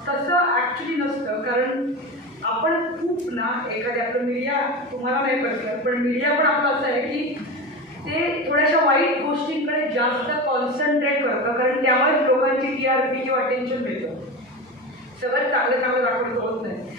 तसं ॲक्च्युली नसतं. कारण आपण खूप ना एखाद्या, आपलं मीडिया तुम्हाला नाही पर्सनल, पण मीडिया पण आपलं असं आहे की ते थोड्याशा वाईट गोष्टींकडे जास्त कॉन्सन्ट्रेट करतं, कारण त्यामुळे लोकांची TRP किंवा अटेन्शन मिळतं. सगळं चांगलं चांगलं दाखवलं होत नाही.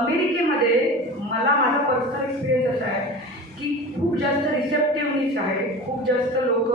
अमेरिकेमध्ये मला माझा पर्सनल एक्सपिरियन्स असा आहे की खूप जास्त रिसेप्टिव्हनेस आहे. खूप जास्त लोक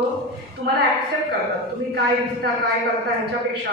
तुम्हाला ॲक्सेप्ट करतात. तुम्ही काय दिसता, काय करता ह्याच्यापेक्षा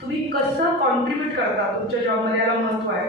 तुम्ही कसं कॉन्ट्रीब्यूट करता तुमच्या जॉबमध्ये याला महत्त्व आहे.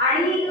आणि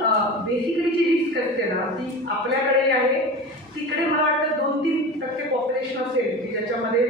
बेसिकली जी रिस्क असते ना ती आपल्याकडे आहे. तिकडे मला वाटतं 2-3% पॉप्युलेशन असेल की ज्याच्यामध्ये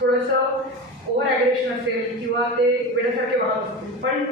थोडंसं ओव्हर ॲग्रेशन असेल किंवा ते वेड्यासारखे वागत असतील. पण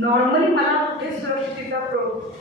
नॉर्मली मला कुठेच सुरक्षिततेचा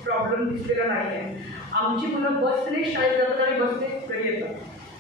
प्रॉब्लेम दिसलेला नाही आहे. आमची मुलं बसने शाळेत जातात आणि बसने घरी येतात.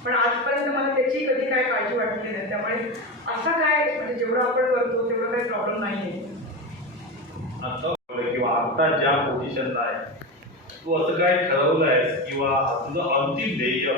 पण आजपर्यंत मला त्याची कधी काय काळजी वाटली नाही. त्यामुळे असं काय म्हणजे जेवढं आपण करतो तेवढं काही प्रॉब्लेम नाही आहे. आता किंवा आता ज्या पोझिशनला आहे तू असं काय ठरवलं आहेस किंवा तुझं अंतिम ध्येय?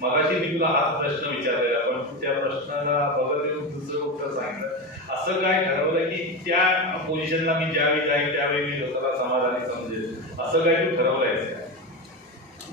मगाशी मी तुला हाच प्रश्न विचारलेला पण तू त्या प्रश्नाला बघत येऊन दुसरं उत्तर सांगितलं. असं काय ठरवलं की त्या पोझिशनला मी ज्यावेळी जाईल त्यावेळी मी स्वतःला समाधानी समजेल, असं काय तू ठरवलं आहेस?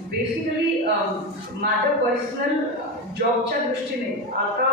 बेसिकली माझं पर्सनल जॉबच्या दृष्टीने आता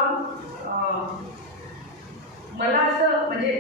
मला असं म्हणजे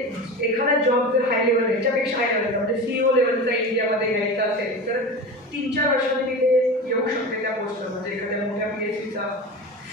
एखादा जॉब जर हाय लेवल ह्याच्यापेक्षा हाय लेवलचा म्हणजे CEO लेवलचा इंडियामध्ये घ्यायचा असेल तर 3-4 वर्षांनी तिथे येऊ शकते त्या पोस्टवर, म्हणजे एखाद्या मोठ्या PhDचा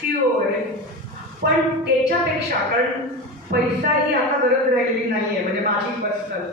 CEO वगैरे. पण त्याच्यापेक्षा कारण पैसा ही आता गरज राहिलेली नाही आहे. म्हणजे माझी पर्सनल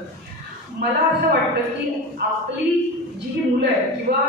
मला असं वाटतं की आपली जी मुलं आहेत किंवा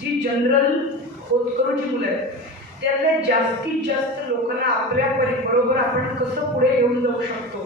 जी जनरल होतकरूची मुलं आहेत त्यातल्या जास्तीत जास्त लोकांना आपल्या बरोबर आपण कसं पुढे घेऊन जाऊ शकतो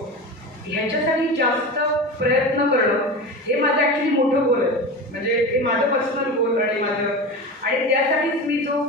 ह्याच्यासाठी जास्त प्रयत्न करणं हे माझं ॲक्च्युली मोठं गोल आहे. म्हणजे हे माझं पर्सनल गोल आणि त्यासाठीच मी जो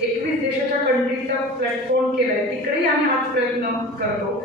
21 देशाच्या कंट्रीचा प्लॅटफॉर्म केला आहे तिकडेही आम्ही हाच प्रयत्न करतो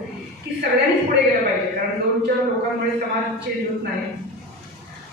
की सगळ्यांनीच पुढे गेलं पाहिजे. कारण 2-4 लोकांमुळे समाज चेंज होत नाही.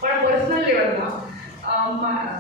पण पर्सनल लेवलला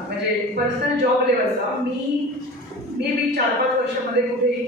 म्हणजे पर्सनल जॉब लेवलला मी मे बी 4-5 वर्षामध्ये कुठेही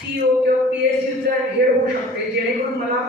CEO किंवा PSUचा हेड होऊ शकते जेणेकरून मला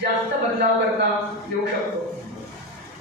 जास्त बदलाव करता येऊ शकतो.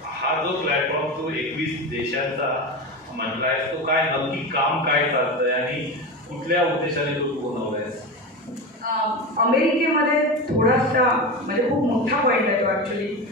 हा जो प्लॅटफॉर्म तू 21 देशांचा म्हटलाय तो काय नक्की काम काय चालतंय आणि कुठल्या उद्देशाने तू बनवलायस? अमेरिकेमध्ये थोडासा म्हणजे खूप मोठा पॉईंट आहे तो ॲक्च्युली.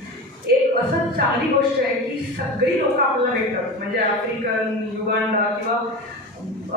एक असं चांगली गोष्ट आहे की सगळी लोकं आपल्याला भेटतात. म्हणजे आफ्रिकन, युगांडा किंवा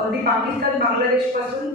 अगदी पाकिस्तान, बांगलादेशपासून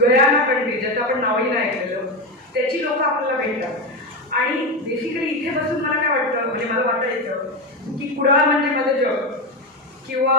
गयाना कंट्री ज्याचं आपण नावही नाही ऐकलेलं त्याची लोकं आपल्याला भेटतात. आणि बेसिकली इथे बसून मला काय वाटतं म्हणजे मला वाटायचं की कुडाळ म्हणजे माझं जग किंवा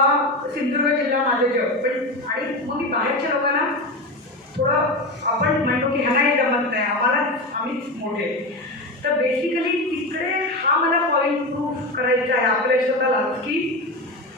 सिंधुदुर्ग जिल्हा माझं जग. पण आणि मग मी बाहेरच्या लोकांना थोडं आपण म्हणतो की ह्यांनाही जमत नाही आम्हीच मोठे. तर बेसिकली तिकडे हा मला पॉईंट प्रूफ करायचा आहे आपल्या स्वतःलाच की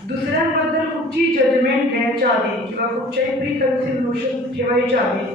दुसऱ्यांबद्दल कुठची जजमेंट घेण्याच्या आधी किंवा कुठच्याही प्री कन्सिव्ह नोशन ठेवायच्या आधी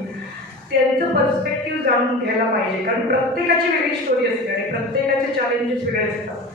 त्यांचं पर्स्पेक्टिव्ह जाणून घ्यायला पाहिजे. कारण प्रत्येकाची वेगळी स्टोरी असते आणि प्रत्येकाचे चॅलेंजेस वेगळे असतात.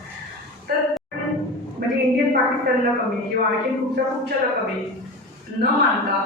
तर म्हणजे इंडियन पाकिस्तानला कमी किंवा आणखी कुठच्याला कमी न मानता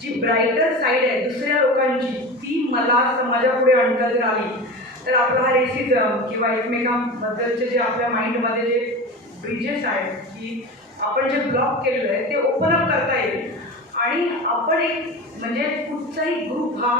जी ब्राईटर साईड आहे दुसऱ्या लोकांची ती मला समाजापुढे आणता जर आली तर आपला हा रेसिझम किंवा एकमेकांबद्दलचे जे आपल्या माइंडमध्ये जे ब्रिजेस आहेत की आपण जे ब्लॉक केलेलं आहे ते ओपन अप करता येईल. आणि आपण एक म्हणजे कुठचाही ग्रुप हा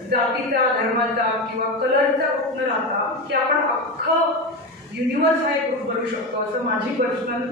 जातीचा, धर्माचा किंवा कलरचा ग्रुप न राहता की आपण अख्खं युनिवर्स हा एक ग्रुप बनवू शकतो असं माझी पर्सनल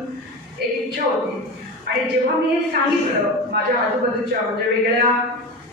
एक इच्छा होती. आणि जेव्हा मी हे सांगितलं माझ्या आजूबाजूच्या म्हणजे वेगळ्या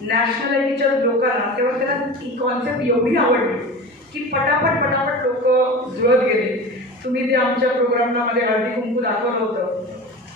नॅशनॅलिटीच्या लोकांना तेव्हा त्यांना ही कॉन्सेप्ट एवढी आवडली की पटापट लोक जुळत गेले. तुम्ही जे आमच्या प्रोग्राममध्ये हळदी कुंकू दाखवलं होतं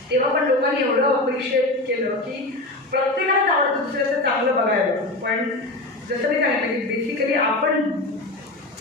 तेव्हा पण लोकांनी एवढं अप्रिशिएट केलं की प्रत्येकालाच आवडतं दुसऱ्याचं चांगलं बघायला. पण जसं मी सांगितलं की बेसिकली आपण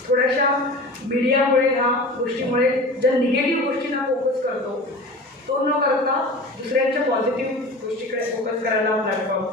थोड्याशा मीडियामुळे ह्या गोष्टीमुळे ज्या निगेटिव्ह गोष्टींना फोकस करतो तो न करता दुसऱ्यांच्या पॉझिटिव्ह गोष्टीकडे फोकस करायला प्लॅटफॉर्म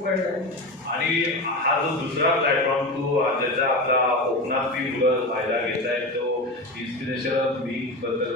उघडला आहे. आणि हा जो दुसरा प्लॅटफॉर्म तू ज्याचा आपला कोकणातली मुलं फायदा घेत आहे तो इन्स्पिरेशनल वीकबद्दल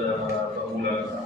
मुलांचा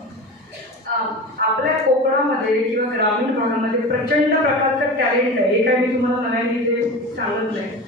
आपल्या कोकणामध्ये किंवा ग्रामीण भागामध्ये प्रचंड प्रकारचं टॅलेंट आहे. हे काय मी तुम्हाला नव्याने इथे सांगत नाही.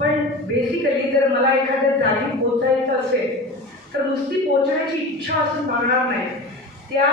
पण बेसिकली जर मला एखाद्या जागी पोचायचं असेल तर नुसती पोचण्याची इच्छा असून भागणार नाही. त्या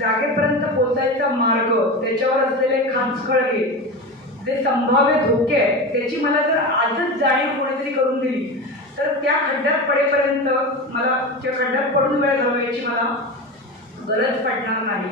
जागेपर्यंत पोचायचा मार्ग, त्याच्यावर असलेले खाचखळगे, जे संभाव्य धोके आहेत, त्याची मला जर आजच जाणीव कोणीतरी करून दिली तर त्या खड्ड्यात पडेपर्यंत मला, त्या खड्ड्यात पडून वेळ घालवायची मला गरज पडणार नाही,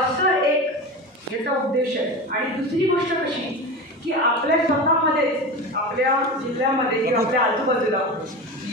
असं एक याचा उद्देश आहे. आणि दुसरी गोष्ट कशी की आपल्या स्वतःमध्येच, आपल्या जिल्ह्यामध्ये किंवा आपल्या आजूबाजूला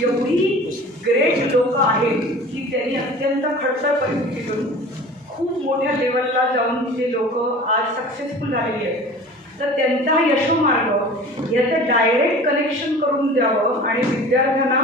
एवढी ग्रेट लोक आहेत की त्यांनी अत्यंत खडतर परिस्थितीतून खूप मोठ्या लेवलला जाऊन ते लोक आज सक्सेसफुल झालेली आहेत. तर त्यांचा यशोमार्ग याचं डायरेक्ट कनेक्शन करून द्यावं आणि विद्यार्थ्यांना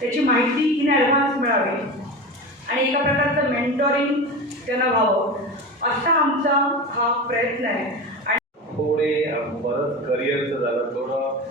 त्याची माहिती इन ॲडव्हान्स मिळावी आणि एका प्रकारचं मेंटॉरिंग त्यांना व्हावं, असा आमचा हा प्रयत्न आहे. आणि थोडे बरंच करिअरचं झालं, थोडं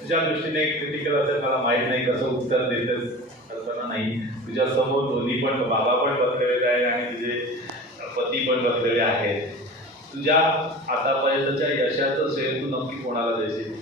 तुझ्या दृष्टीने क्रिटिकल असेल, मला माहीत नाही कसं उत्तर देतेस कल्पना नाही. तुझ्या समोर दोन्ही पण, बाबा पण बसलेले आहे आणि तुझे पती पण बसलेले आहेत. तुझ्या आतापर्यंतच्या यशाचं श्रेय तू नक्की कोणाला देशील?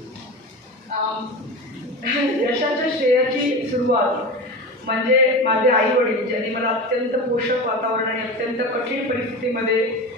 यशाच्या श्रेयाची सुरुवात म्हणजे माझे आई वडील, ज्यांनी मला अत्यंत पोषक वातावरण आणि अत्यंत कठीण परिस्थितीमध्ये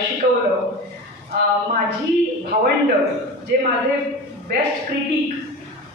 शिकवलं. माझी भावंड, जे माझे बेस्ट क्रिटिक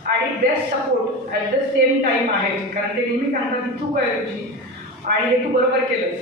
आणि best support at the same time आहेत, कारण ते नेहमी सांगतात की चूक आहे तुझी आणि हे तू बरोबर केलंस.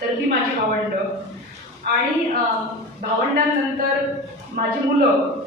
तर ती माझी भावंड. आणि भावंडांनंतर माझी मुलं,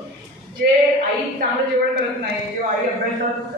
जे आई चांगलं जेवण करत नाही किंवा आई अभ्यासात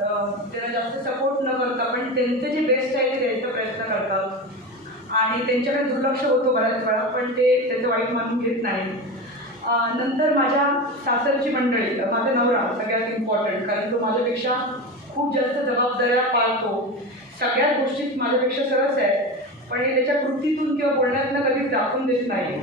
त्यांना जास्त सपोर्ट न करता पण त्यांचं जे बेस्ट आहे ते द्यायचा प्रयत्न करतात आणि त्यांच्याकडे दुर्लक्ष होतो बऱ्याच वेळा, पण ते त्याचं वाईट मानून घेत नाही. नंतर माझ्या सासरची मंडळी, माझा नवरा सगळ्यात इम्पॉर्टंट, कारण तो माझ्यापेक्षा खूप जास्त जबाबदाऱ्या पाळतो, सगळ्याच गोष्टीत माझ्यापेक्षा सरस आहे, पण हे त्याच्या कृतीतून किंवा बोलण्यातनं कधीच दाखवून देत नाही.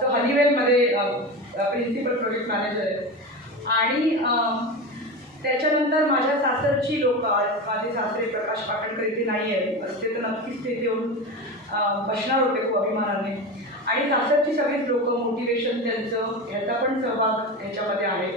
तो हनीवेलमध्ये प्रिन्सिपल प्रोजेक्ट मॅनेजर आहे. आणि त्याच्यानंतर माझ्या सासरची लोक, माझे सासरे प्रकाश पाटणकर इथे नाही आहेत, असते तर नक्कीच ते येऊन बसणार होते खूप अभिमानाने. आणि सासरची सगळीच लोक, मोटिवेशन त्यांचं, ह्याचा पण सहभाग ह्याच्यामध्ये आहे.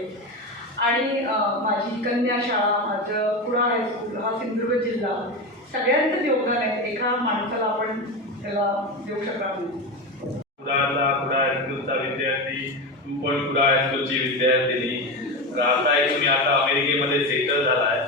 आणि माझी कन्या शाळा, माझं कुडाळ हायस्कूल, हा सिंधुदुर्ग जिल्हा, सगळ्यांचंच योगदान आहे, एका माणसाला आपण त्याला देऊ शकणार नाही. कुडाळ हायस्कूलचा विद्यार्थी, तू पण कुडाळ हायस्कूलची विद्यार्थिनी, राहताय तुम्ही आता अमेरिकेमध्ये सेटल झालाय.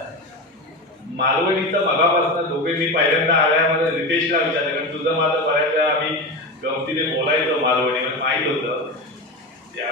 मालवणीचं मगापासून दोघे मी पहिल्यांदा आल्यामध्ये रितेशला विचारलं, कारण तुझं माझं बऱ्याच वेळा आम्ही गमतीने बोलायचो मालवणी, म्हणजे माहीत होतं.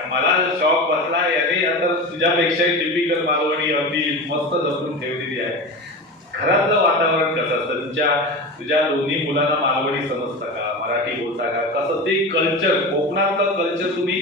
मला शॉक बसला, याने आता तुझ्यापेक्षाही टिपिकल मालवणी अगदी मस्त जपून ठेवलेली आहे. घरातलं वातावरण कसं असतं? तुझ्या दोन्ही मुलांना मालवणी समजतं का, मराठी बोलता का, कसं ते कल्चर, कोकणातलं कल्चर तुम्ही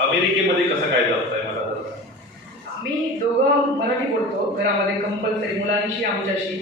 अमेरिकेमध्ये कसं काय जपताय? मला आम्ही दोघं मराठी बोलतो घरामध्ये कंपल्सरी, मुलांशी आमच्याशी.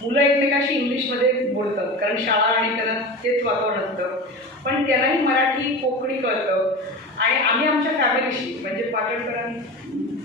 मुलं एकमेकाशी इंग्लिशमध्ये बोलतात कारण शाळा आणि त्यांना तेच वातावरण असतं, पण त्यांनाही मराठी कोकणी कळतं. आणि आम्ही आमच्या फॅमिलीशी, म्हणजे पाटणकर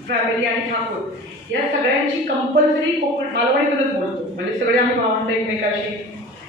फॅमिली आणि ठाकूर, या सगळ्यांची कंपल्सरी मालवणीतूनच बोलतो. म्हणजे सगळे आम्ही भावंड एकमेकाशी,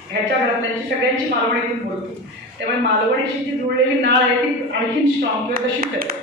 ह्याच्या घरातल्यांची सगळ्यांची मालवणीतून बोलतो. त्यामुळे मालवणीशी जी जुळलेली नाळ आहे ती आणखीन स्ट्रॉंग किंवा तशीच आहे.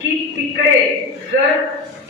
की तिकडे जर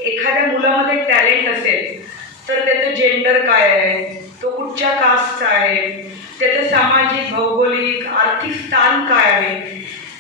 एखाद्या मुलामध्ये टॅलेंट असेल तर त्याचं जेंडर काय आहे, तो कुठच्या कास्टचा आहे, त्याचं सामाजिक, भौगोलिक, आर्थिक स्थान काय आहे,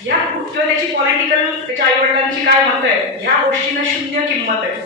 ह्या किंवा त्याची पॉलिटिकल, त्याच्या आईवडिलांची काय मतं आहे, ह्या गोष्टींना शून्य किंमत आहे.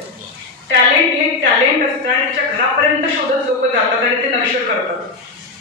टॅलेंट हे टॅलेंट असतं आणि त्याच्या घरापर्यंत शोधत लोक जातात आणि ते नर्चर करतात.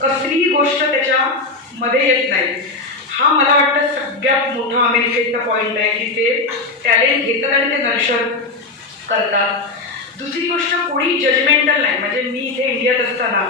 कसलीही गोष्ट त्याच्यामध्ये येत नाही. हा मला वाटतं सगळ्यात मोठा अमेरिकेचा पॉईंट आहे की ते टॅलेंट घेतात आणि ते नर्चर करतात. दुसरी गोष्ट, कोणी जजमेंटल नाही. म्हणजे मी इथे इंडियात असताना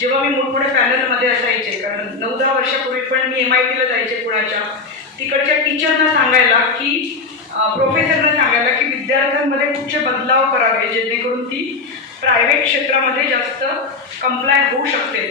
जेव्हा मी मोठमोठ्या पॅनलमध्ये असायचे, कारण 9-10 वर्षापूर्वी पण मी MIT जायचे पुण्याच्या, तिकडच्या टीचरना सांगायला की प्रोफेसरना सांगायला की विद्यार्थ्यांमध्ये कुठचे बदलाव करावे जेणेकरून ती प्रायव्हेट क्षेत्रामध्ये जास्त कंप्लाय होऊ शकते.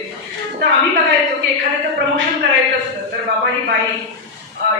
तर आम्ही बघायचो की एखाद्याचं प्रमोशन करायचं असतं तर बाबा ही बाई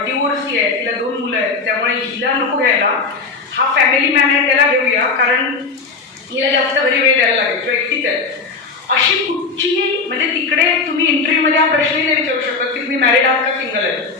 डिवोर्सी आहे, तिला 2 मुलं आहेत, त्यामुळे हिला नको घ्यायला, हा फॅमिली मॅन आहे त्याला घेऊया कारण हिला जास्त घरी वेळ द्यायला लागेल किंवा एकटीच आहे. अशी कुठचीही, म्हणजे तिकडे तुम्ही इंटरव्ह्यूमध्ये हा प्रश्नही नाही विचारू शकत की तुम्ही मॅरिड आहात का सिंगल आहे.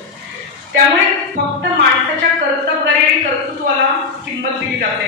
त्यामुळे फक्त माणसाच्या कर्तबगारी आणि कर्तृत्वाला किंमत दिली जाते.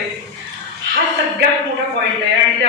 हा सगळ्यात मोठा पॉईंट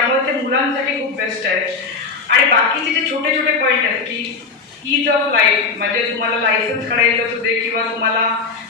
त्यामुळे ते मुलांसाठी खूप बेस्ट आहे. आणि बाकीचे जे छोटे छोटे पॉईंट आहेत की ईज ऑफ लाईफ, म्हणजे तुम्हाला लायसन्स काढायचं असू दे किंवा तुम्हाला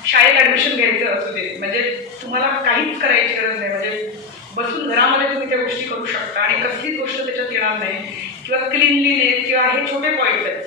शाळेत ॲडमिशन घ्यायचं असू दे, म्हणजे तुम्हाला काहीच करायची गरज नाही, म्हणजे बसून घरामध्ये तुम्ही त्या गोष्टी करू शकता आणि कसलीच गोष्ट त्याच्यात येणार नाही. किंवा क्लिनलीनेस किंवा हे छोटे पॉईंट्स आहेत.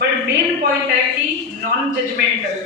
पण मेन पॉईंट आहे की नॉन जजमेंटल,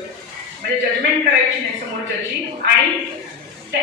म्हणजे जजमेंट करायची नाही समोरच्याची, आणि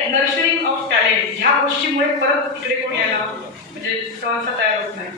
नर्चरिंग ऑफ टॅलेंट, ह्या गोष्टीमुळे परत तिकडे कोणी यायला म्हणजे सहसा तयार होत नाही.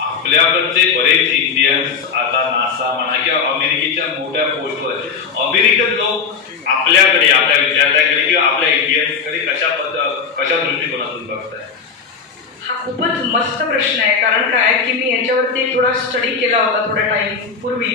आपल्याकडचे बरेच इंडियन्स आता नासा म्हणा किंवा अमेरिकेच्या मोठ्या पोस्टवर, अमेरिकन लोक आपल्याकडे, आपल्या विद्यार्थ्यांकडे किंवा आपल्या इंडियन्सकडे कशा दृष्टिकोनातून बघताय? हा खूपच मस्त प्रश्न आहे. कारण काय की मी याच्यावरती थोडा स्टडी केला होता थोड्या टाईम पूर्वी,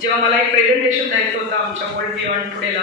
जेव्हा मला एक प्रेझेंटेशन द्यायचं होतं आमच्या वर्ल्ड बियॉन्ड टुडेला.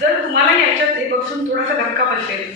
जर तुम्हाला याच्यात हे बघून थोडासा धक्का बसेल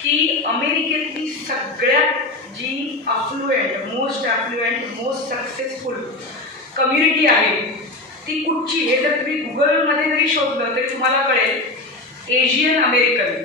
की अमेरिकेतली सगळ्यात जी मोस्ट ॲफ्लुएंट मोस्ट सक्सेसफुल कम्युनिटी आहे ती कुठची, हे जर तुम्ही गुगलमध्ये जरी शोधलं तरी तुम्हाला कळेल, एशियन अमेरिकन.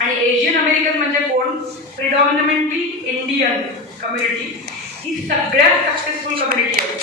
आणि एशियन अमेरिकन म्हणजे कोण? प्रिडॉमिनंटली इंडियन कम्युनिटी ही सगळ्यात सक्सेसफुल कम्युनिटी आहे.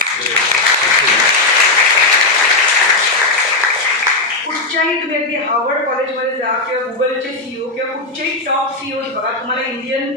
कुठच्याही तुम्ही अगदी हार्वर्ड कॉलेजमध्ये जा किंवा गुगलचे CEO किंवा कुठचेही टॉप CEOज बघा, तुम्हाला इंडियन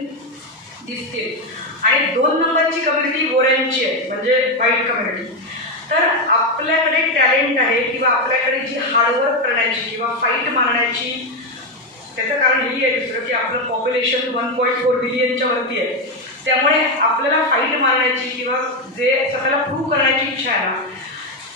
दिसतील. आणि 2 नंबरची कम्युनिटी गोऱ्यांची आहे, म्हणजे व्हाईट कम्युनिटी. तर आपल्याकडे टॅलेंट आहे किंवा आपल्याकडे जी हार्डवर्क करण्याची किंवा फाईट मारण्याची, त्याचं कारण हेही आहे दुसरं की आपलं पॉप्युलेशन 1.4 बिलियनच्या वरती आहे. त्यामुळे आपल्याला फाईट मारण्याची किंवा जे स्वतःला प्रूव्ह करण्याची इच्छा आहे ना,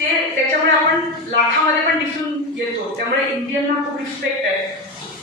ते त्याच्यामुळे आपण लाखामध्ये पण दिसून येतो. त्यामुळे इंडियनना खूप रिस्पेक्ट आहे.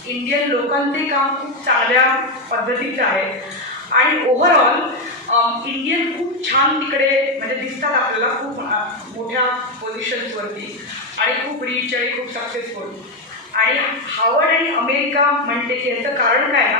इंडियन लोकांचंही काम खूप चांगल्या पद्धतीचं आहे. आणि ओव्हरऑल इंडियन खूप छान तिकडे म्हणजे दिसतात आपल्याला, खूप मोठ्या पोझिशन्सवरती आणि खूप रिच आणि खूप सक्सेसफुल. आणि हार्वर्ड आणि अमेरिका म्हणते की याचं कारण काय ना,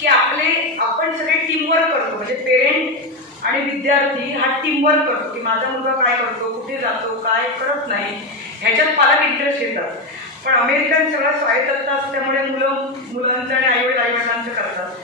की आपण सगळे टीमवर्क करतो, म्हणजे पेरेंट आणि विद्यार्थी हा टीमवर्क करतो की माझा मुलगा काय करतो, कुठे जातो, काय करत नाही, ह्याच्यात पालक इंटरेस्ट घेतात. पण अमेरिकन सगळं स्वायत्तता असल्यामुळे मुलांचं आणि आईवडिलांचं करतात.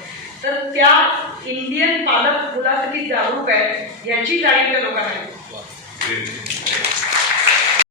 तर त्या इंडियन पालक मुलासाठी जागरूक आहेत याची जाणीव त्या लोकांना आहे.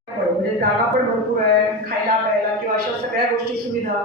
म्हणजे जागा पण भरपूर आहे, खायला प्यायला किंवा अशा सगळ्या गोष्टी सुविधा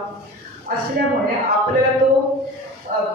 असल्यामुळे आपल्याला तो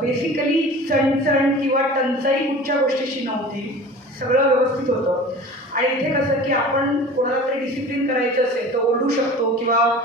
बेसिकली चणचण किंवा टंचाई कुठच्या गोष्टीची नव्हती, सगळं व्यवस्थित होतं. आणि इथे कसं की आपण कोणाला तरी डिसिप्लिन करायचं असेल तर ओरडू शकतो, किंवा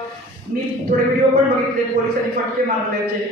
मी थोडे व्हिडिओ पण बघितले पोलिसांनी फटके मारल्याचे,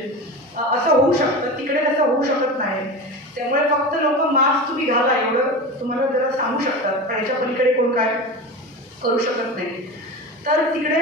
असं होऊ शकतं. तिकडे तसं होऊ शकत नाही. त्यामुळे फक्त लोक मास्क तुम्ही घाला एवढं तुम्हाला जरा सांगू शकतात, पण याच्या पलीकडे कोण काय करू शकत नाही. तर तिकडे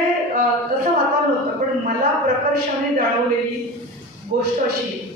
तसं वातावरण होतं. पण मला प्रकर्षाने जाणवलेली गोष्ट अशी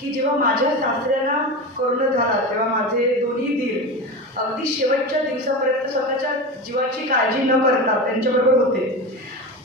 की जेव्हा माझ्या सासऱ्यांना कोरोना झाला तेव्हा माझे दोन्ही दीर अगदी शेवटच्या दिवसापर्यंत स्वतःच्या जीवाची काळजी न करता त्यांच्याबरोबर होते.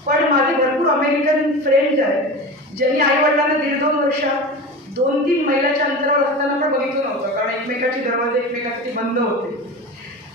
पण माझे भरपूर अमेरिकन फ्रेंड्स आहेत ज्यांनी आईवडिलांना 1.5-2 वर्षात 2-3 मैलाच्या अंतरावर असताना पण बघितलं नव्हतं, कारण एकमेकाचे दरवाजे एकमेकासाठी बंद होते.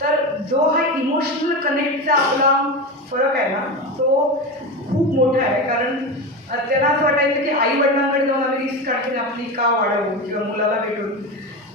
तर जो हा इमोशनल कनेक्टचा आपला फरक आहे ना, तो खूप मोठा आहे. कारण त्यांना असं वाटायचं की आईवडिलांकडे जाऊन आम्ही रिस्क काढून आपली का वाढवू किंवा मुलाला भेटून.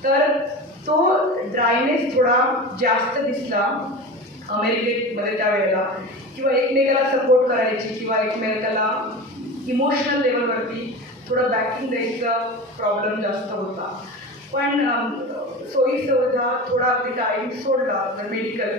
तर तो ड्रायनेस थोडा जास्त दिसला अमेरिकेमध्ये त्यावेळेला, किंवा एकमेकाला सपोर्ट करायची किंवा एकमेकाला इमोशनल लेवलवरती थोडं बॅकिंग द्यायचा प्रॉब्लेम जास्त होता. पण सोयीसुविधा थोडा ते टाईम सोडला तर मेडिकल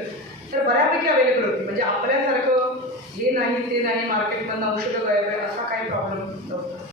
तर बऱ्यापैकी अवेलेबल होती. म्हणजे आपल्यासारखं हे नाही ते नाही, मार्केटमधून औषधं गायब आहे असा काही प्रॉब्लेम